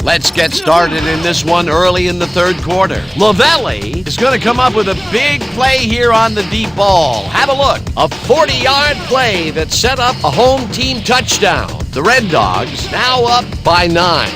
Let's get started in this one early in the 3rd quarter. Lavelli is going to come up with a big play here on the deep ball. Have a look. A 40-yard play that set up a home team touchdown. The Red Dogs now up by 9.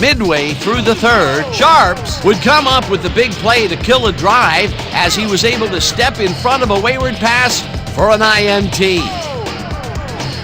Midway through the 3rd, Sharps would come up with the big play to kill a drive as he was able to step in front of a wayward pass for an INT.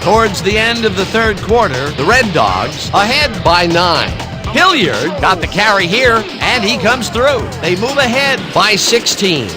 Towards the end of the 3rd quarter, the Red Dogs ahead by 9. Hilliard got the carry here, and he comes through. They move ahead by 16.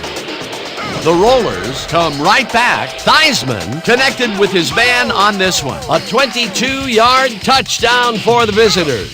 The Rollers come right back. Theismann connected with his man on this one. A 22-yard touchdown for the visitors.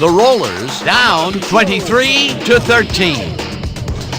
The Rollers down 23-13.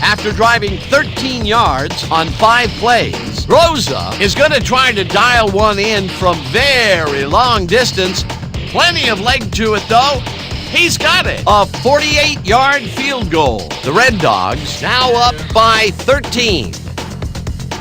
After driving 13 yards on 5 plays, Rosa is going to try to dial one in from very long distance. Plenty of leg to it, though. He's got it. A 48-yard field goal. The Red Dogs now up by 13.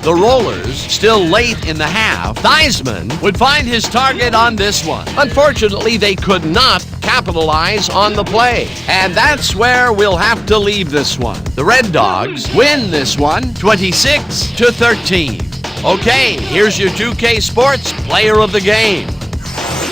The Rollers still late in the half. Theismann would find his target on this one. Unfortunately, they could not capitalize on the play. And that's where we'll have to leave this one. The Red Dogs win this one 26-13. Okay, here's your 2K Sports Player of the Game.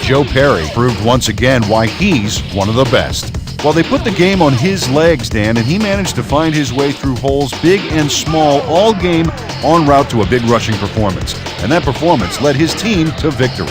Joe Perry proved once again why he's one of the best. Well, they put the game on his legs, Dan, and he managed to find his way through holes big and small all game en route to a big rushing performance. And that performance led his team to victory.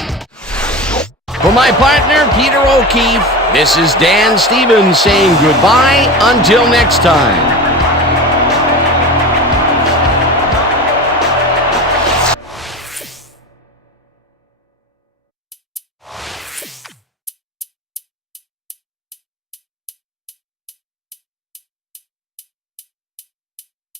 For my partner, Peter O'Keefe, this is Dan Stevens saying goodbye until next time.